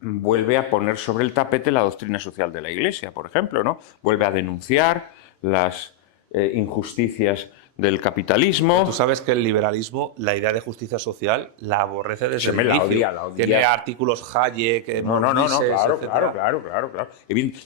vuelve a poner sobre el tapete la doctrina social de la Iglesia, por ejemplo, ¿no? Vuelve a denunciar las injusticias del capitalismo. Tú sabes que el liberalismo, la idea de justicia social, la aborrece desde el la inicio. odia. Tiene artículos Hayek, No, claro.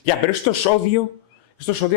Ya, pero esto es odio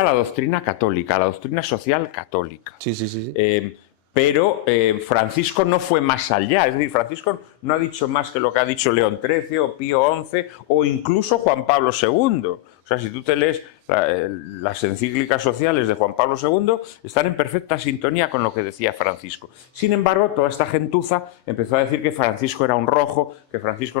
a la doctrina católica, a la doctrina social católica. Sí. Pero Francisco no fue más allá, es decir, Francisco no ha dicho más que lo que ha dicho León XIII o Pío XI o incluso Juan Pablo II. O sea, si tú te lees las encíclicas sociales de Juan Pablo II, están en perfecta sintonía con lo que decía Francisco. Sin embargo, toda esta gentuza empezó a decir que Francisco era un rojo, que Francisco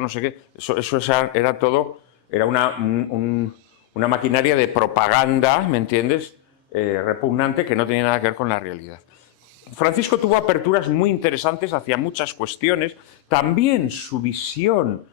no sé qué. Eso era todo, era una maquinaria de propaganda, ¿me entiendes?, repugnante, que no tenía nada que ver con la realidad. Francisco tuvo aperturas muy interesantes hacia muchas cuestiones, también su visión,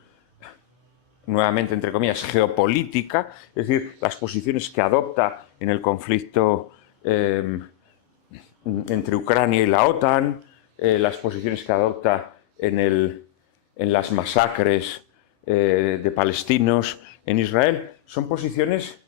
nuevamente entre comillas, geopolítica, es decir, las posiciones que adopta en el conflicto entre Ucrania y la OTAN, las posiciones que adopta en las masacres de palestinos en Israel, son posiciones,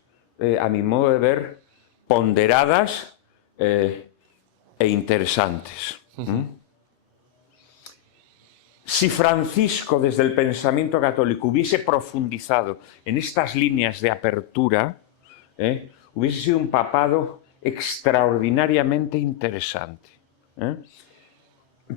a mi modo de ver, ponderadas e interesantes. Si Francisco, desde el pensamiento católico, hubiese profundizado en estas líneas de apertura, hubiese sido un papado extraordinariamente interesante.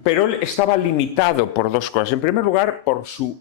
Pero él estaba limitado por dos cosas. En primer lugar, por su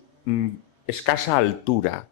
escasa altura.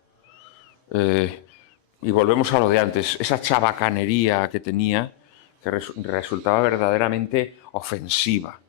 Y volvemos a lo de antes, esa chabacanería que tenía, que resultaba verdaderamente ofensiva.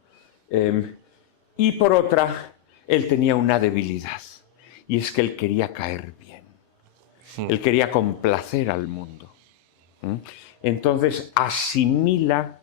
Y por otra, él tenía una debilidad, y es que él quería caer bien. Él quería complacer al mundo. Entonces asimila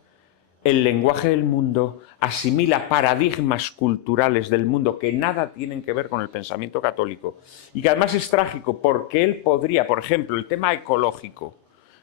el lenguaje del mundo, asimila paradigmas culturales del mundo que nada tienen que ver con el pensamiento católico, y que además es trágico porque él podría, por ejemplo, el tema ecológico,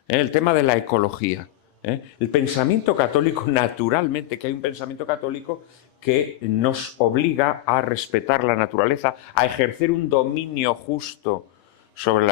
el tema de la ecología, El pensamiento católico, naturalmente, que hay un pensamiento católico que nos obliga a respetar la naturaleza, a ejercer un dominio justo sobre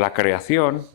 la creación,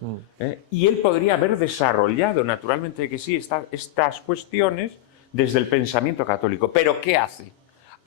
y él podría haber desarrollado, naturalmente que sí, estas cuestiones desde el pensamiento católico. Pero ¿qué hace?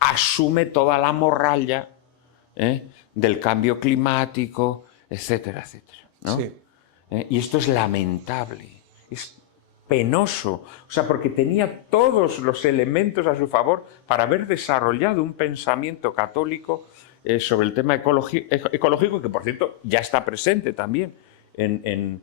Asume toda la morralla del cambio climático, etcétera, etcétera, ¿no? Sí. Y esto es lamentable, es penoso, o sea, porque tenía todos los elementos a su favor para haber desarrollado un pensamiento católico sobre el tema ecológico, que por cierto ya está presente también en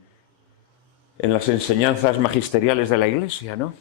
las enseñanzas magisteriales de la Iglesia, ¿no?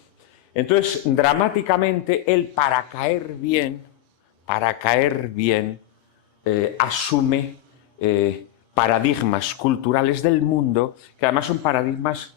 Entonces, dramáticamente, él para caer bien, asume paradigmas culturales del mundo que además son paradigmas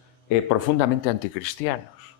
profundamente anticristianos,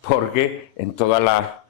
porque en toda la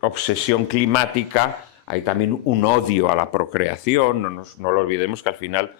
obsesión climática hay también un odio a la procreación. No lo olvidemos que al final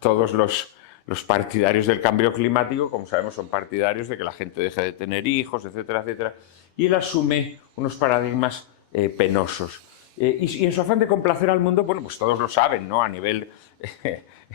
todos los partidarios del cambio climático, como sabemos, son partidarios de que la gente deje de tener hijos, etcétera, etcétera, y él asume unos paradigmas penosos. Y en su afán de complacer al mundo, bueno, pues todos lo saben, ¿no? A nivel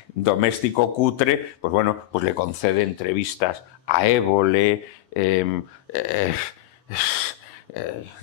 doméstico cutre, pues bueno, pues le concede entrevistas a Évole,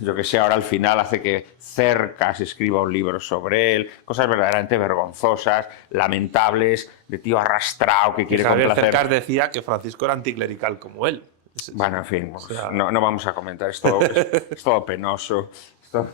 yo que sé, ahora al final hace que Cercas escriba un libro sobre él, cosas verdaderamente vergonzosas, lamentables, de tío arrastrado que quiere complacer. Cercas decía que Francisco era anticlerical como él. Bueno, en fin, o sea, no vamos a comentar, es todo penoso,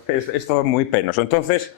es todo muy penoso. Entonces,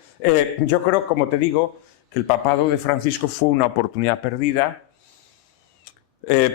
yo creo, como te digo, que el papado de Francisco fue una oportunidad perdida,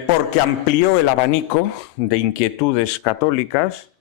porque amplió el abanico de inquietudes católicas,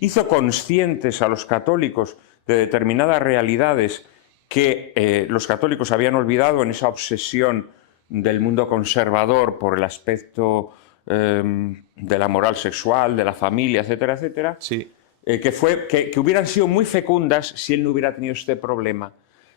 hizo conscientes a los católicos de determinadas realidades que los católicos habían olvidado en esa obsesión del mundo conservador por el aspecto de la moral sexual, de la familia, etcétera, etcétera, sí. que hubieran sido muy fecundas si él no hubiera tenido este problema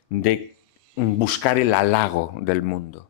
de buscar el halago del mundo,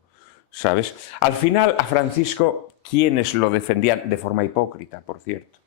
¿sabes? Al final, a Francisco, ¿quiénes lo defendían? De forma hipócrita, por cierto.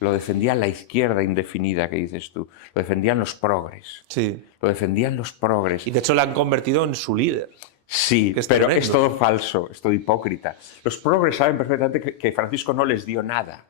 Lo defendía la izquierda indefinida, que dices tú. Lo defendían los progres. Sí. Lo defendían los progres. Y de hecho le han convertido en su líder. Sí, pero tremendo. Es todo falso, es todo hipócrita. Los progres saben perfectamente que Francisco no les dio nada.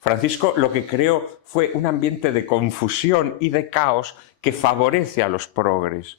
Francisco lo que creó fue un ambiente de confusión y de caos que favorece a los progres.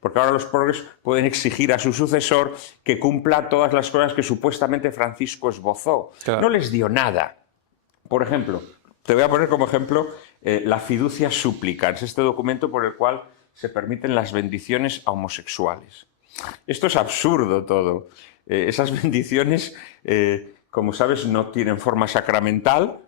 Porque ahora los progres pueden exigir a su sucesor que cumpla todas las cosas que supuestamente Francisco esbozó. Claro. No les dio nada. Por ejemplo, te voy a poner como ejemplo la Fiducia Supplicans, este documento por el cual se permiten las bendiciones a homosexuales. Esto es absurdo todo. Esas bendiciones, como sabes, no tienen forma sacramental.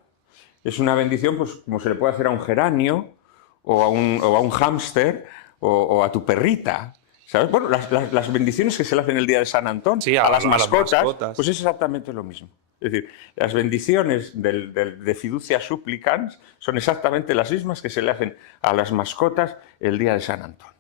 Es una bendición, pues, como se le puede hacer a un geranio o a un hámster o a tu perrita, ¿sabes? Bueno, las bendiciones que se le hacen el día de San Antón, sí, a las mascotas, pues es exactamente lo mismo. Es decir, las bendiciones de Fiducia Supplicans son exactamente las mismas que se le hacen a las mascotas el día de San Antón.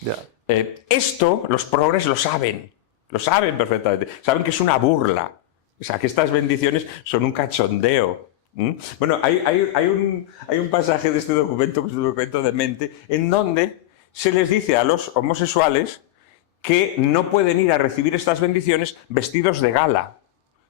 Ya. Esto los progres lo saben perfectamente. Saben que es una burla. O sea, que estas bendiciones son un cachondeo. Bueno, hay un pasaje de este documento, que es un documento de mente, en donde se les dice a los homosexuales que no pueden ir a recibir estas bendiciones vestidos de gala,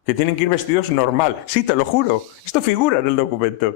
que tienen que ir vestidos normal. Sí, te lo juro, esto figura en el documento.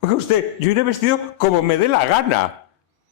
Oiga usted, yo iré vestido como me dé la gana.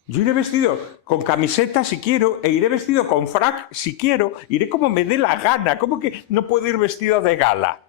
Yo iré vestido con camiseta si quiero, e iré vestido con frac si quiero, iré como me dé la gana. ¿Cómo que no puedo ir vestido de gala?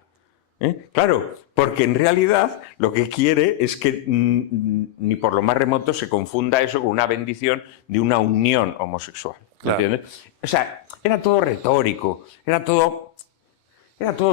Claro, porque en realidad lo que quiere es que ni por lo más remoto se confunda eso con una bendición de una unión homosexual. Claro. ¿Entiendes? O sea, era todo retórico, era todo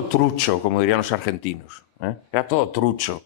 trucho, como dirían los argentinos. Era todo trucho.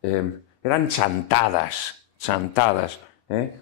Eran chantadas,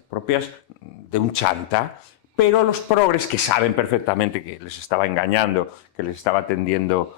propias de un chanta, pero los progres, que saben perfectamente que les estaba engañando, que les estaba tendiendo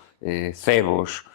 cebos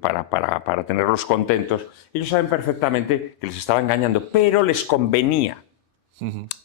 para tenerlos contentos, ellos saben perfectamente que les estaba engañando, pero les convenía.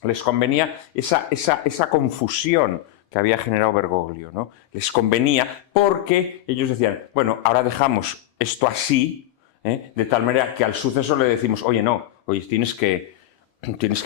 Les convenía esa confusión que había generado Bergoglio, ¿no? Les convenía porque ellos decían, bueno, ahora dejamos esto así, de tal manera que al sucesor le decimos, oye, no, oye, tienes que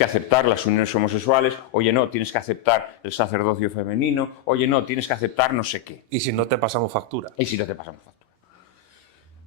aceptar las uniones homosexuales, oye, no, tienes que aceptar el sacerdocio femenino, oye, no, tienes que aceptar no sé qué. Y si no te pasamos factura. Y si no te pasamos factura.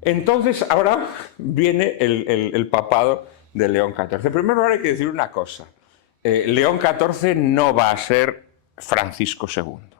Entonces, ahora viene el papado de León XIV. En primer lugar, hay que decir una cosa. León XIV no va a ser Francisco II.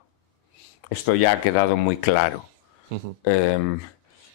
Esto ya ha quedado muy claro.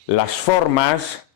Las formas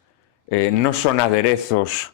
no son aderezos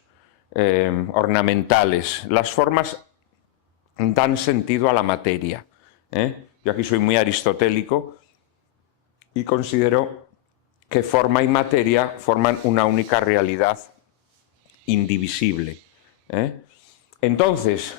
ornamentales. Las formas dan sentido a la materia. Yo aquí soy muy aristotélico y considero que forma y materia forman una única realidad indivisible. Entonces,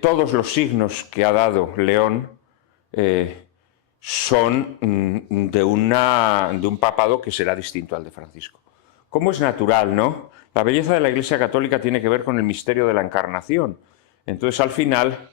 todos los signos que ha dado León son de un papado que será distinto al de Francisco. Como es natural, ¿no? La belleza de la Iglesia Católica tiene que ver con el misterio de la encarnación. Entonces, al final,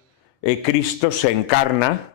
Cristo se encarna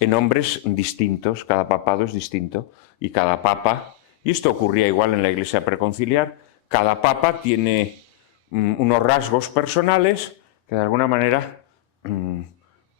en hombres distintos, cada papado es distinto, y cada papa, y esto ocurría igual en la Iglesia preconciliar, cada papa tiene unos rasgos personales que de alguna manera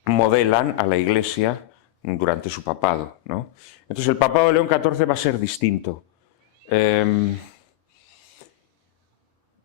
modelan a la Iglesia durante su papado, ¿no? Entonces el papado de León XIV va a ser distinto.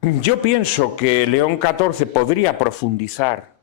Yo pienso que León XIV podría profundizar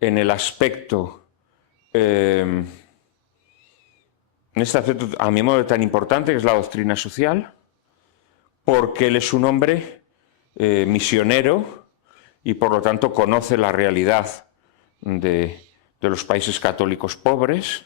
en el aspecto, en este aspecto a mi modo tan importante que es la doctrina social, porque él es un hombre misionero y por lo tanto conoce la realidad de los países católicos pobres.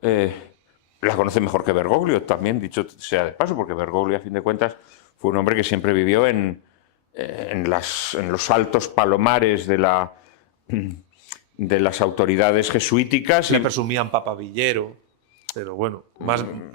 La conoce mejor que Bergoglio, también, dicho sea de paso, porque Bergoglio, a fin de cuentas, fue un hombre que siempre vivió en los altos palomares de las autoridades jesuíticas. Le presumían papavillero, pero bueno,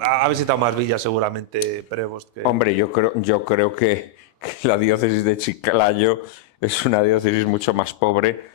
ha visitado más villas seguramente Prevost que... Hombre, yo creo que la diócesis de Chiclayo es una diócesis mucho más pobre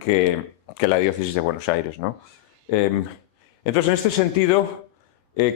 que la diócesis de Buenos Aires, ¿no? Entonces, en este sentido,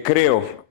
creo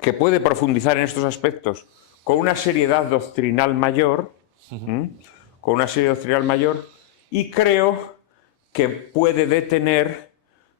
que puede profundizar en estos aspectos con una seriedad doctrinal mayor, y creo que puede detener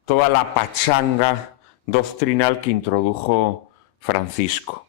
toda la pachanga doctrinal que introdujo Francisco,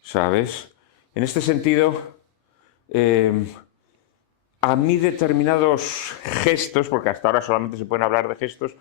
¿sabes? En este sentido, a mí determinados gestos, porque hasta ahora solamente se pueden hablar de gestos,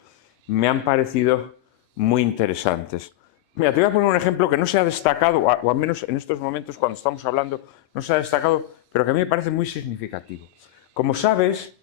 me han parecido muy interesantes. Mira, te voy a poner un ejemplo que no se ha destacado, o al menos en estos momentos cuando estamos hablando, no se ha destacado, pero que a mí me parece muy significativo. Como sabes,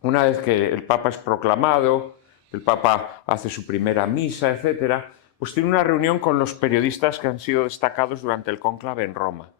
una vez que el Papa es proclamado, el Papa hace su primera misa, etc., pues tiene una reunión con los periodistas que han sido destacados durante el cónclave en Roma.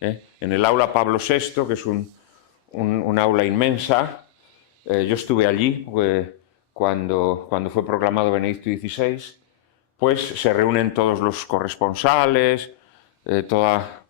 En el aula Pablo VI, que es un aula inmensa. Yo estuve allí cuando fue proclamado Benedicto XVI. Pues se reúnen todos los corresponsales, toda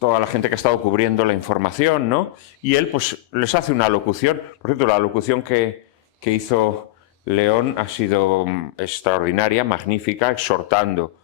la gente que ha estado cubriendo la información, ¿no? Y él pues les hace una locución. Por cierto, la locución que hizo León ha sido extraordinaria, magnífica, exhortando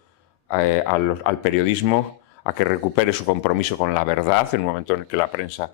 al periodismo a que recupere su compromiso con la verdad en un momento en el que la prensa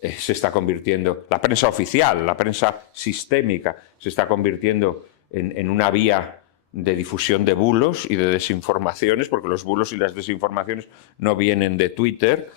se está convirtiendo, la prensa oficial, la prensa sistémica, se está convirtiendo en una vía de difusión de bulos y de desinformaciones, porque los bulos y las desinformaciones no vienen de Twitter,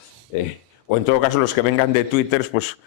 o en todo caso los que vengan de Twitter pues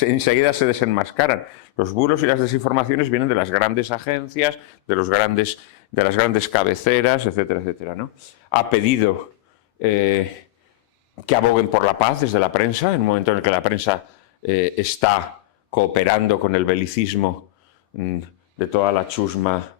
enseguida se desenmascaran. Los bulos y las desinformaciones vienen de las grandes agencias, de las grandes cabeceras, etcétera, etcétera, ¿no? Ha pedido que aboguen por la paz desde la prensa, en un momento en el que la prensa está cooperando con el belicismo de toda la chusma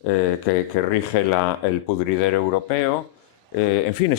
que rige el pudridero europeo. En fin,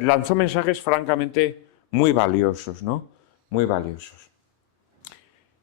lanzó mensajes francamente muy valiosos, ¿no? Muy valiosos.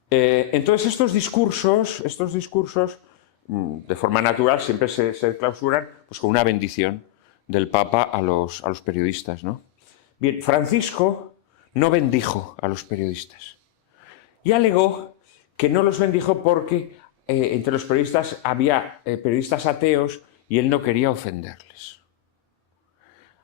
Entonces estos discursos, de forma natural, siempre se clausuran pues, con una bendición del Papa a los periodistas, ¿no? Bien, Francisco no bendijo a los periodistas y alegó que no los bendijo porque entre los periodistas había periodistas ateos y él no quería ofenderles.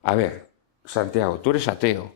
A ver, Santiago, tú eres ateo.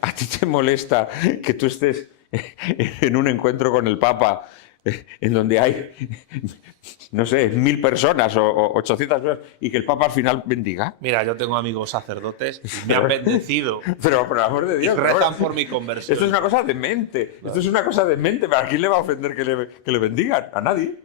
¿A ti te molesta que tú estés en un encuentro con el Papa en donde hay, no sé, 1000 personas o 800 personas y que el Papa al final bendiga? Mira, yo tengo amigos sacerdotes y me han bendecido. Pero por el amor de Y Dios, rezan por mi conversión. esto es una cosa demente. Esto es una cosa demente. ¿Para quién le va a ofender que le bendigan? A nadie.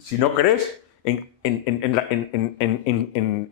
Si no crees en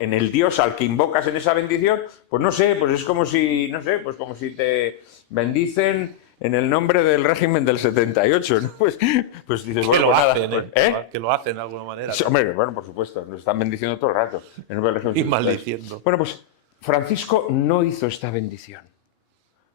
el Dios al que invocas en esa bendición, pues no sé, pues es como si, no sé, pues como si te bendicen en el nombre del régimen del 78, ¿no? Pues dices, Que bueno, lo pues nada, hacen, pues, que lo hacen de alguna manera. Sí, hombre, bueno, por supuesto, nos están bendiciendo todo el rato. En nombre del régimen Y del 78. maldiciendo. Bueno, pues Francisco no hizo esta bendición.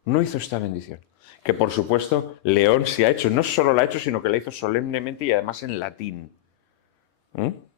No hizo esta bendición. Que por supuesto León sí ha hecho. No solo la ha hecho, sino que la hizo solemnemente y además en latín.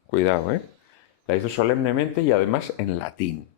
Cuidado, ¿eh? La hizo solemnemente y además en latín.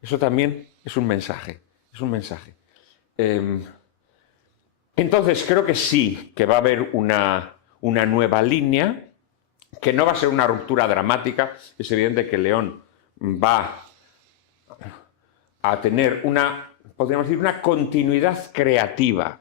Eso también es un mensaje. Es un mensaje. Entonces creo que sí, que va a haber una nueva línea, que no va a ser una ruptura dramática. Es evidente que León va a tener podríamos decir, una continuidad creativa.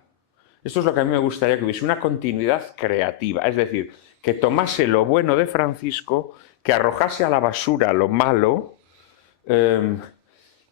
Esto es lo que a mí me gustaría que hubiese, una continuidad creativa. Es decir, que tomase lo bueno de Francisco, que arrojase a la basura lo malo,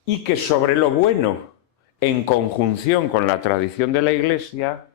y que sobre lo bueno, en conjunción con la tradición de la Iglesia,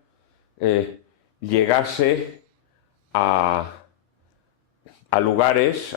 llegase a lugares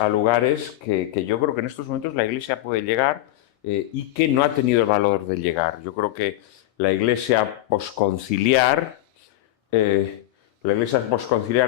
que yo creo que en estos momentos la Iglesia puede llegar y que no ha tenido el valor de llegar. Yo creo que la Iglesia posconciliar,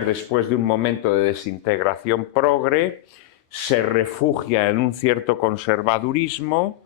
después de un momento de desintegración progre, se refugia en un cierto conservadurismo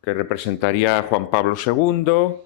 que representaría a Juan Pablo II.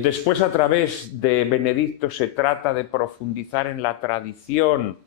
Después, a través de Benedicto, se trata de profundizar en la tradición,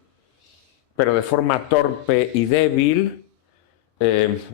pero de forma torpe y débil,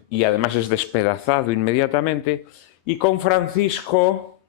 y además es despedazado inmediatamente. Y con Francisco,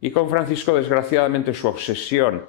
desgraciadamente, su obsesión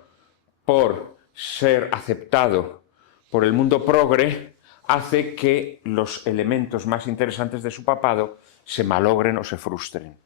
por ser aceptado por el mundo progre hace que los elementos más interesantes de su papado se malogren o se frustren.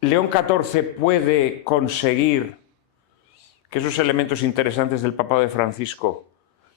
León XIV puede conseguir que esos elementos interesantes del papado de Francisco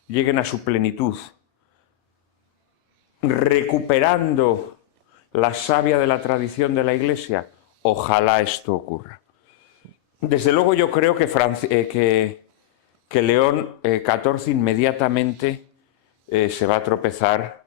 lleguen a su plenitud, recuperando la savia de la tradición de la Iglesia. Ojalá esto ocurra. Desde luego yo creo que León XIV inmediatamente se va a tropezar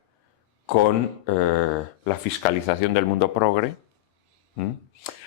con la fiscalización del mundo progre.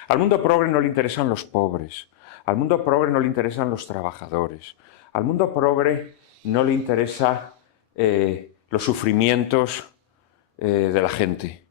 Al mundo progre no le interesan los pobres, al mundo progre no le interesan los trabajadores, al mundo progre no le interesan los sufrimientos de la gente.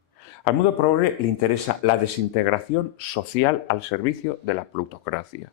Al mundo progre le interesa la desintegración social al servicio de la plutocracia.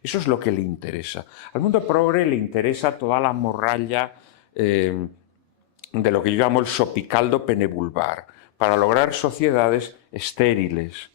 Eso es lo que le interesa. Al mundo progre le interesa toda la morralla de lo que yo llamo el sopicaldo penebulbar, para lograr sociedades estériles,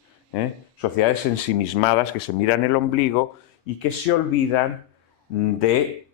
sociedades ensimismadas que se miran el ombligo y que se olvidan de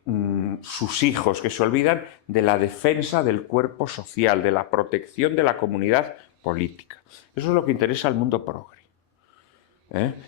sus hijos, que se olvidan de la defensa del cuerpo social, de la protección de la comunidad política. Eso es lo que interesa al mundo progre.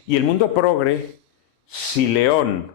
Y el mundo progre, si León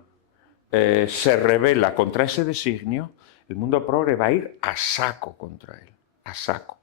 se rebela contra ese designio, el mundo progre va a ir a saco contra él, a saco.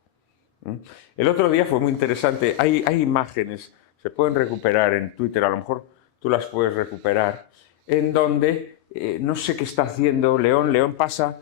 El otro día fue muy interesante, hay imágenes, se pueden recuperar en Twitter, a lo mejor tú las puedes recuperar, en donde no sé qué está haciendo León. León pasa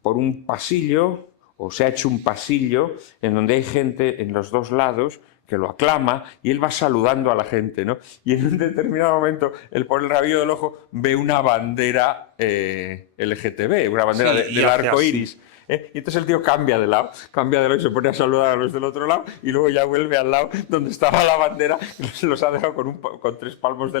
por un pasillo, o se ha hecho un pasillo, en donde hay gente en los dos lados que lo aclama y él va saludando a la gente, ¿no? Y en un determinado momento, él por el rabillo del ojo ve una bandera LGTB, una bandera del arco iris. Y entonces el tío cambia de lado y se pone a saludar a los del otro lado y luego ya vuelve al lado donde estaba la bandera y los ha dejado con 3 palmos de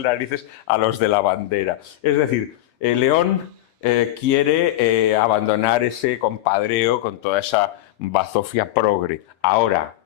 narices a los de la bandera. Es decir, León quiere abandonar ese compadreo con toda esa bazofia progre. Ahora,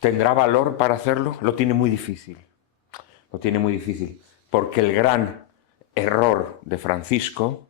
¿tendrá valor para hacerlo? Lo tiene muy difícil. Lo tiene muy difícil. Porque el gran error de Francisco,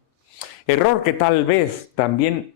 error que tal vez también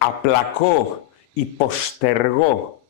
aplacó y postergó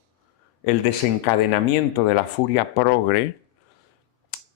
el desencadenamiento de la furia progre,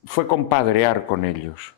fue compadrear con ellos,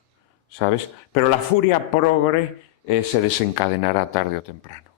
¿sabes? Pero la furia progre se desencadenará tarde o temprano.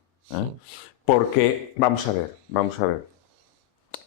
Porque, vamos a ver,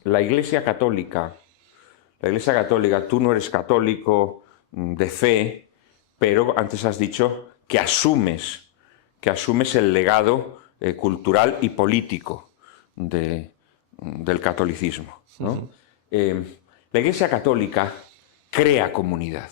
la Iglesia Católica, tú no eres católico de fe, pero antes has dicho que asumes el legado cultural y político del catolicismo, ¿no? La Iglesia Católica crea comunidad,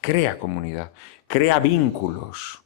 crea vínculos,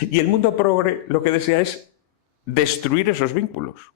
y el mundo progre lo que desea es destruir esos vínculos.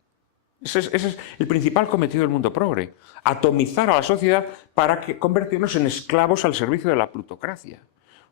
Ese es el principal cometido del mundo progre, atomizar a la sociedad para convertirnos en esclavos al servicio de la plutocracia.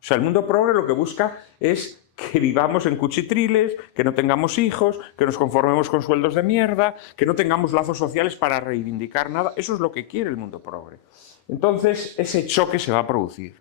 O sea, el mundo progre lo que busca es que vivamos en cuchitriles, que no tengamos hijos, que nos conformemos con sueldos de mierda, que no tengamos lazos sociales para reivindicar nada. Eso es lo que quiere el mundo progre. Entonces, ese choque se va a producir.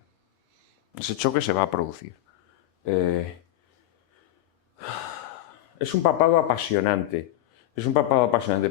Es un papado apasionante.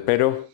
Pero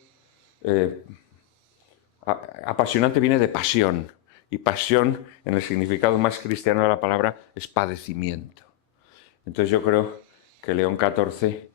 apasionante viene de pasión. Y pasión, en el significado más cristiano de la palabra, es padecimiento. Entonces yo creo que León XIV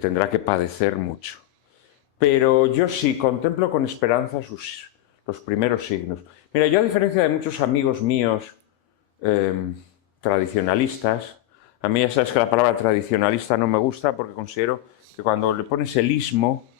tendrá que padecer mucho. Pero yo sí contemplo con esperanza los primeros signos. Mira, yo a diferencia de muchos amigos míos tradicionalistas, a mí ya sabes que la palabra tradicionalista no me gusta porque considero que cuando le pones el ismo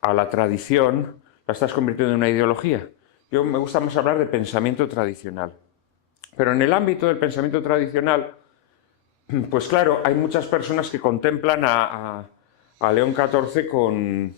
a la tradición, la estás convirtiendo en una ideología. Yo me gusta más hablar de pensamiento tradicional. Pero en el ámbito del pensamiento tradicional, pues claro, hay muchas personas que contemplan a León XIV con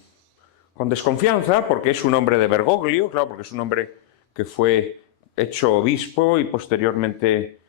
desconfianza, porque es un hombre de Bergoglio, claro, porque es un hombre que fue hecho obispo y posteriormente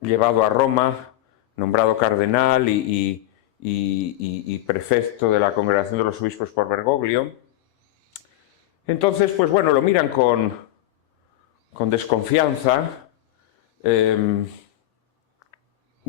llevado a Roma, nombrado cardenal y prefecto de la Congregación de los Obispos por Bergoglio. Entonces, pues bueno, lo miran con desconfianza.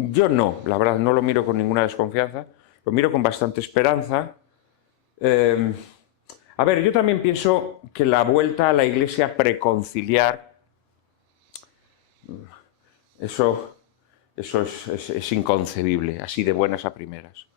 Yo no, la verdad, no lo miro con ninguna desconfianza, lo miro con bastante esperanza. A ver, yo también pienso que la vuelta a la Iglesia preconciliar, eso es inconcebible, así de buenas a primeras.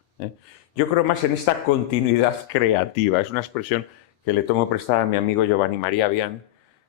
Yo creo más en esta continuidad creativa, es una expresión que le tomo prestada a mi amigo Giovanni Maria Vian,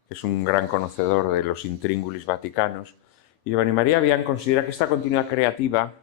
que es un gran conocedor de los intríngulis vaticanos. Y Giovanni Maria Vian considera que esta continuidad creativa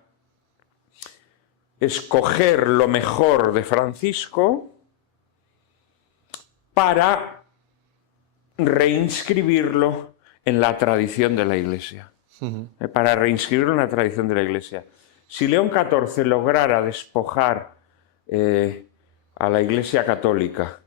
es coger lo mejor de Francisco para reinscribirlo en la tradición de la Iglesia. Para reinscribirlo en la tradición de la Iglesia. Si León XIV lograra despojar a la Iglesia Católica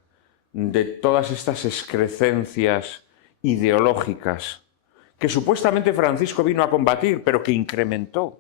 de todas estas excrecencias ideológicas que supuestamente Francisco vino a combatir, pero que incrementó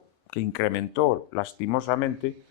lastimosamente,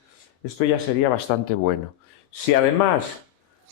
esto ya sería bastante bueno. Si además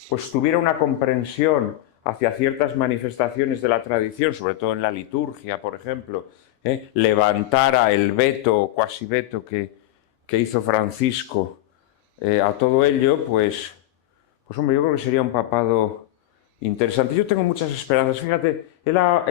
pues, tuviera una comprensión hacia ciertas manifestaciones de la tradición, sobre todo en la liturgia, por ejemplo, levantara el veto o cuasi veto que hizo Francisco a todo ello, pues hombre, yo creo que sería un papado interesante. Yo tengo muchas esperanzas. Fíjate, él ha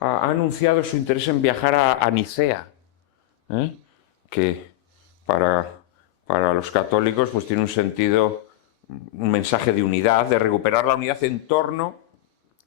anunciado su interés en viajar a Nicea, que para los católicos pues tiene un sentido, un mensaje de unidad, de recuperar la unidad en torno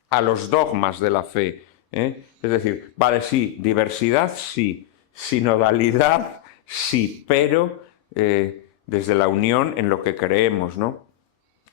a los dogmas de la fe. Es decir, vale, sí, diversidad, sí, sinodalidad, sí, pero desde la unión en lo que creemos, ¿no?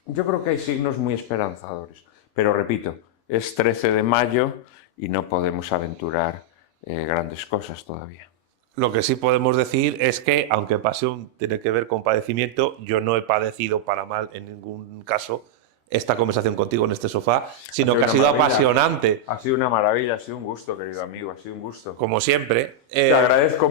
Yo creo que hay signos muy esperanzadores, pero repito, es 13 de mayo y no podemos aventurar grandes cosas todavía. Lo que sí podemos decir es que, aunque pasión tiene que ver con padecimiento, yo no he padecido para mal en ningún caso esta conversación contigo en este sofá, sino que ha sido apasionante. Ha sido una maravilla, ha sido un gusto, querido amigo, ha sido un gusto. Como siempre. Te agradezco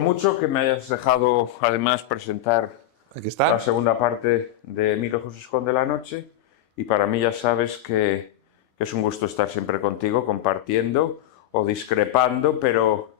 mucho que me hayas dejado, además, presentar aquí está la segunda parte de Emilio Jesús Conde la Noche, y para mí ya sabes que que es un gusto estar siempre contigo, compartiendo o discrepando, pero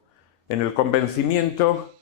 en el convencimiento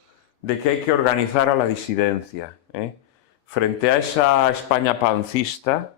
de que hay que organizar a la disidencia, ¿eh? Frente a esa España pancista,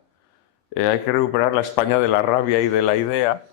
hay que recuperar la España de la rabia y de la idea,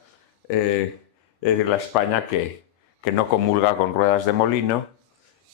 la España que no comulga con ruedas de molino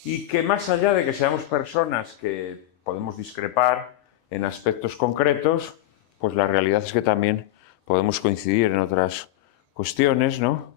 y que más allá de que seamos personas que podemos discrepar en aspectos concretos, pues la realidad es que también podemos coincidir en otras cuestiones, ¿no?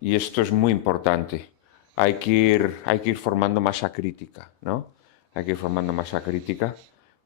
Y esto es muy importante. Hay que ir formando masa crítica, ¿no? Hay que ir formando masa crítica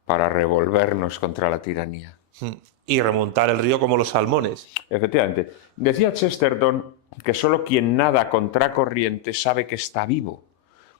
para revolvernos contra la tiranía. Y remontar el río como los salmones. Efectivamente. Decía Chesterton que solo quien nada contracorriente sabe que está vivo,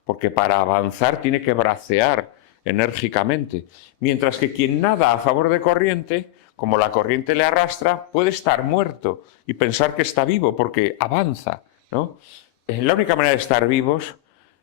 porque para avanzar tiene que bracear enérgicamente, mientras que quien nada a favor de corriente, como la corriente le arrastra, puede estar muerto y pensar que está vivo porque avanza, ¿no? La única manera de estar vivos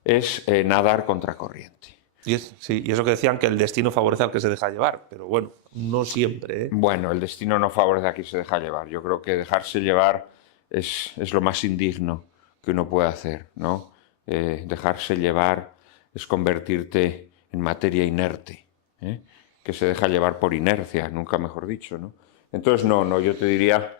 es nadar contra corriente. Y eso que decían, que el destino favorece al que se deja llevar, pero bueno, no siempre, ¿eh? Bueno, el destino no favorece a quien se deja llevar. Yo creo que dejarse llevar es lo más indigno que uno puede hacer, ¿no? Dejarse llevar es convertirte en materia inerte, ¿eh? Que se deja llevar por inercia, nunca mejor dicho, ¿no? Entonces, no, yo te diría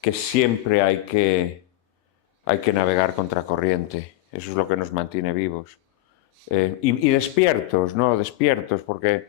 que siempre hay que navegar contra corriente. Eso es lo que nos mantiene vivos. Y despiertos, ¿no? Despiertos, porque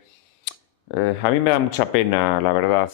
a mí me da mucha pena, la verdad,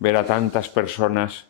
ver a tantas personas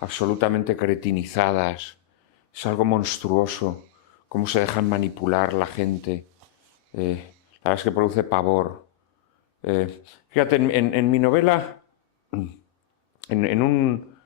absolutamente cretinizadas. Es algo monstruoso, cómo se dejan manipular la gente. La verdad es que produce pavor. Fíjate, en mi novela, en un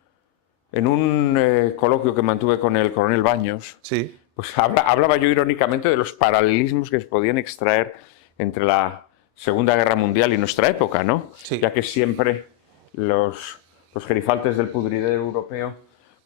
coloquio que mantuve con el coronel Baños, Sí. pues hablaba yo irónicamente de los paralelismos que se podían extraer entre la Segunda Guerra Mundial y nuestra época, ¿no? Sí. Ya que siempre los gerifaltes del pudridero europeo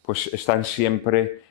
pues están siempre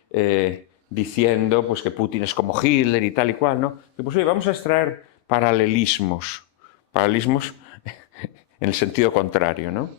diciendo pues, que Putin es como Hitler y tal y cual, ¿no? Y pues oye, vamos a extraer paralelismos en el sentido contrario, ¿no?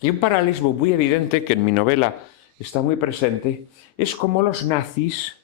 Y un paralelismo muy evidente que en mi novela está muy presente es como los nazis,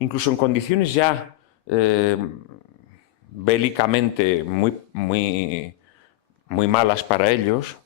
incluso en condiciones ya bélicamente muy malas para ellos,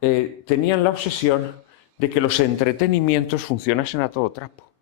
tenían la obsesión de que los entretenimientos funcionasen a todo trapo.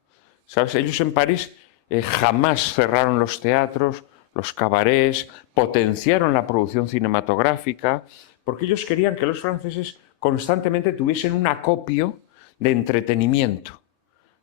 ¿Sabes? Ellos en París jamás cerraron los teatros, los cabarets, potenciaron la producción cinematográfica, porque ellos querían que los franceses constantemente tuviesen un acopio de entretenimiento,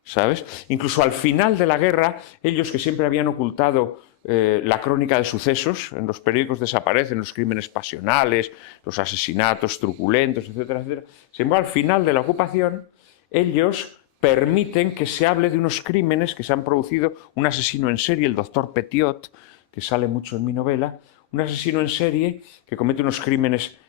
¿sabes? Incluso al final de la guerra, ellos que siempre habían ocultado la crónica de sucesos, en los periódicos desaparecen los crímenes pasionales, los asesinatos truculentos, etcétera, etcétera. Sin embargo, al final de la ocupación, ellos permiten que se hable de unos crímenes que se han producido, un asesino en serie, el doctor Petiot, que sale mucho en mi novela, un asesino en serie que comete unos crímenes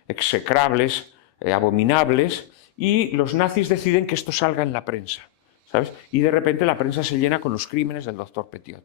execrables, abominables, y los nazis deciden que esto salga en la prensa, ¿sabes? Y de repente la prensa se llena con los crímenes del doctor Petiot.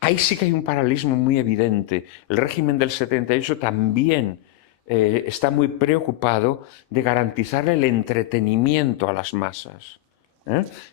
Ahí sí que hay un paralelismo muy evidente. El régimen del 78 también está muy preocupado de garantizar el entretenimiento a las masas.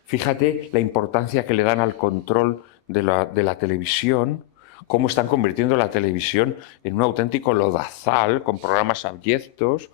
Fíjate la importancia que le dan al control de la televisión, cómo están convirtiendo la televisión en un auténtico lodazal con programas abyectos.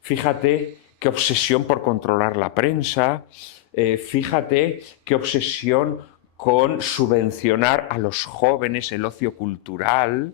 Fíjate qué obsesión por controlar la prensa. Fíjate qué obsesión con subvencionar a los jóvenes el ocio cultural.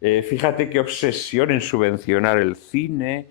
Fíjate qué obsesión en subvencionar el cine.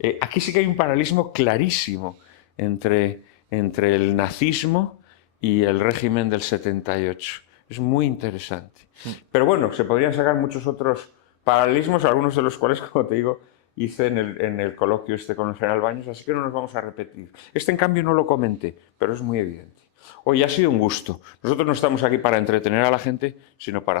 Aquí sí que hay un paralelismo clarísimo entre el nazismo y el régimen del 78. Es muy interesante. Pero bueno, se podrían sacar muchos otros paralelismos, algunos de los cuales, como te digo, hice en el coloquio con el general Baños, así que no nos vamos a repetir. En cambio, no lo comenté, pero es muy evidente. Hoy ha sido un gusto. Nosotros no estamos aquí para entretener a la gente, sino para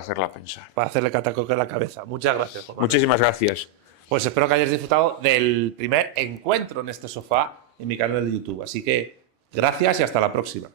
hacerla pensar. Para hacerle catacoque a la cabeza. Muchas gracias, Juan Manuel. Muchísimas gracias. Pues espero que hayas disfrutado del primer encuentro en este sofá en mi canal de YouTube. Así que gracias y hasta la próxima.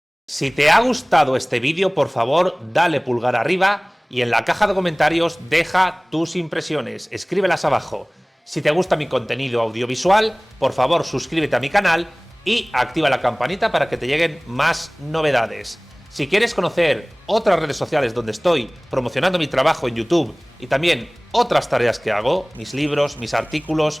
Si te ha gustado este vídeo, por favor, dale pulgar arriba y en la caja de comentarios deja tus impresiones. Escríbelas abajo. Si te gusta mi contenido audiovisual, por favor suscríbete a mi canal y activa la campanita para que te lleguen más novedades. Si quieres conocer otras redes sociales donde estoy promocionando mi trabajo en YouTube y también otras tareas que hago, mis libros, mis artículos,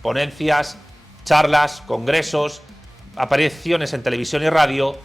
ponencias, charlas, congresos, apariciones en televisión y radio,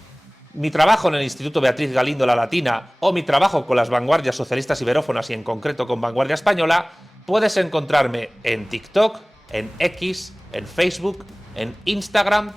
mi trabajo en el Instituto Beatriz Galindo La Latina o mi trabajo con las vanguardias socialistas iberófonas y en concreto con Vanguardia Española, puedes encontrarme en TikTok, en X, en Facebook, en Instagram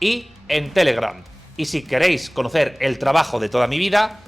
y en Telegram. Y si queréis conocer el trabajo de toda mi vida,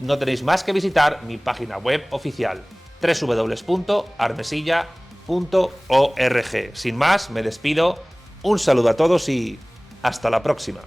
no tenéis más que visitar mi página web oficial www.armesilla.org. Sin más, me despido, un saludo a todos y hasta la próxima.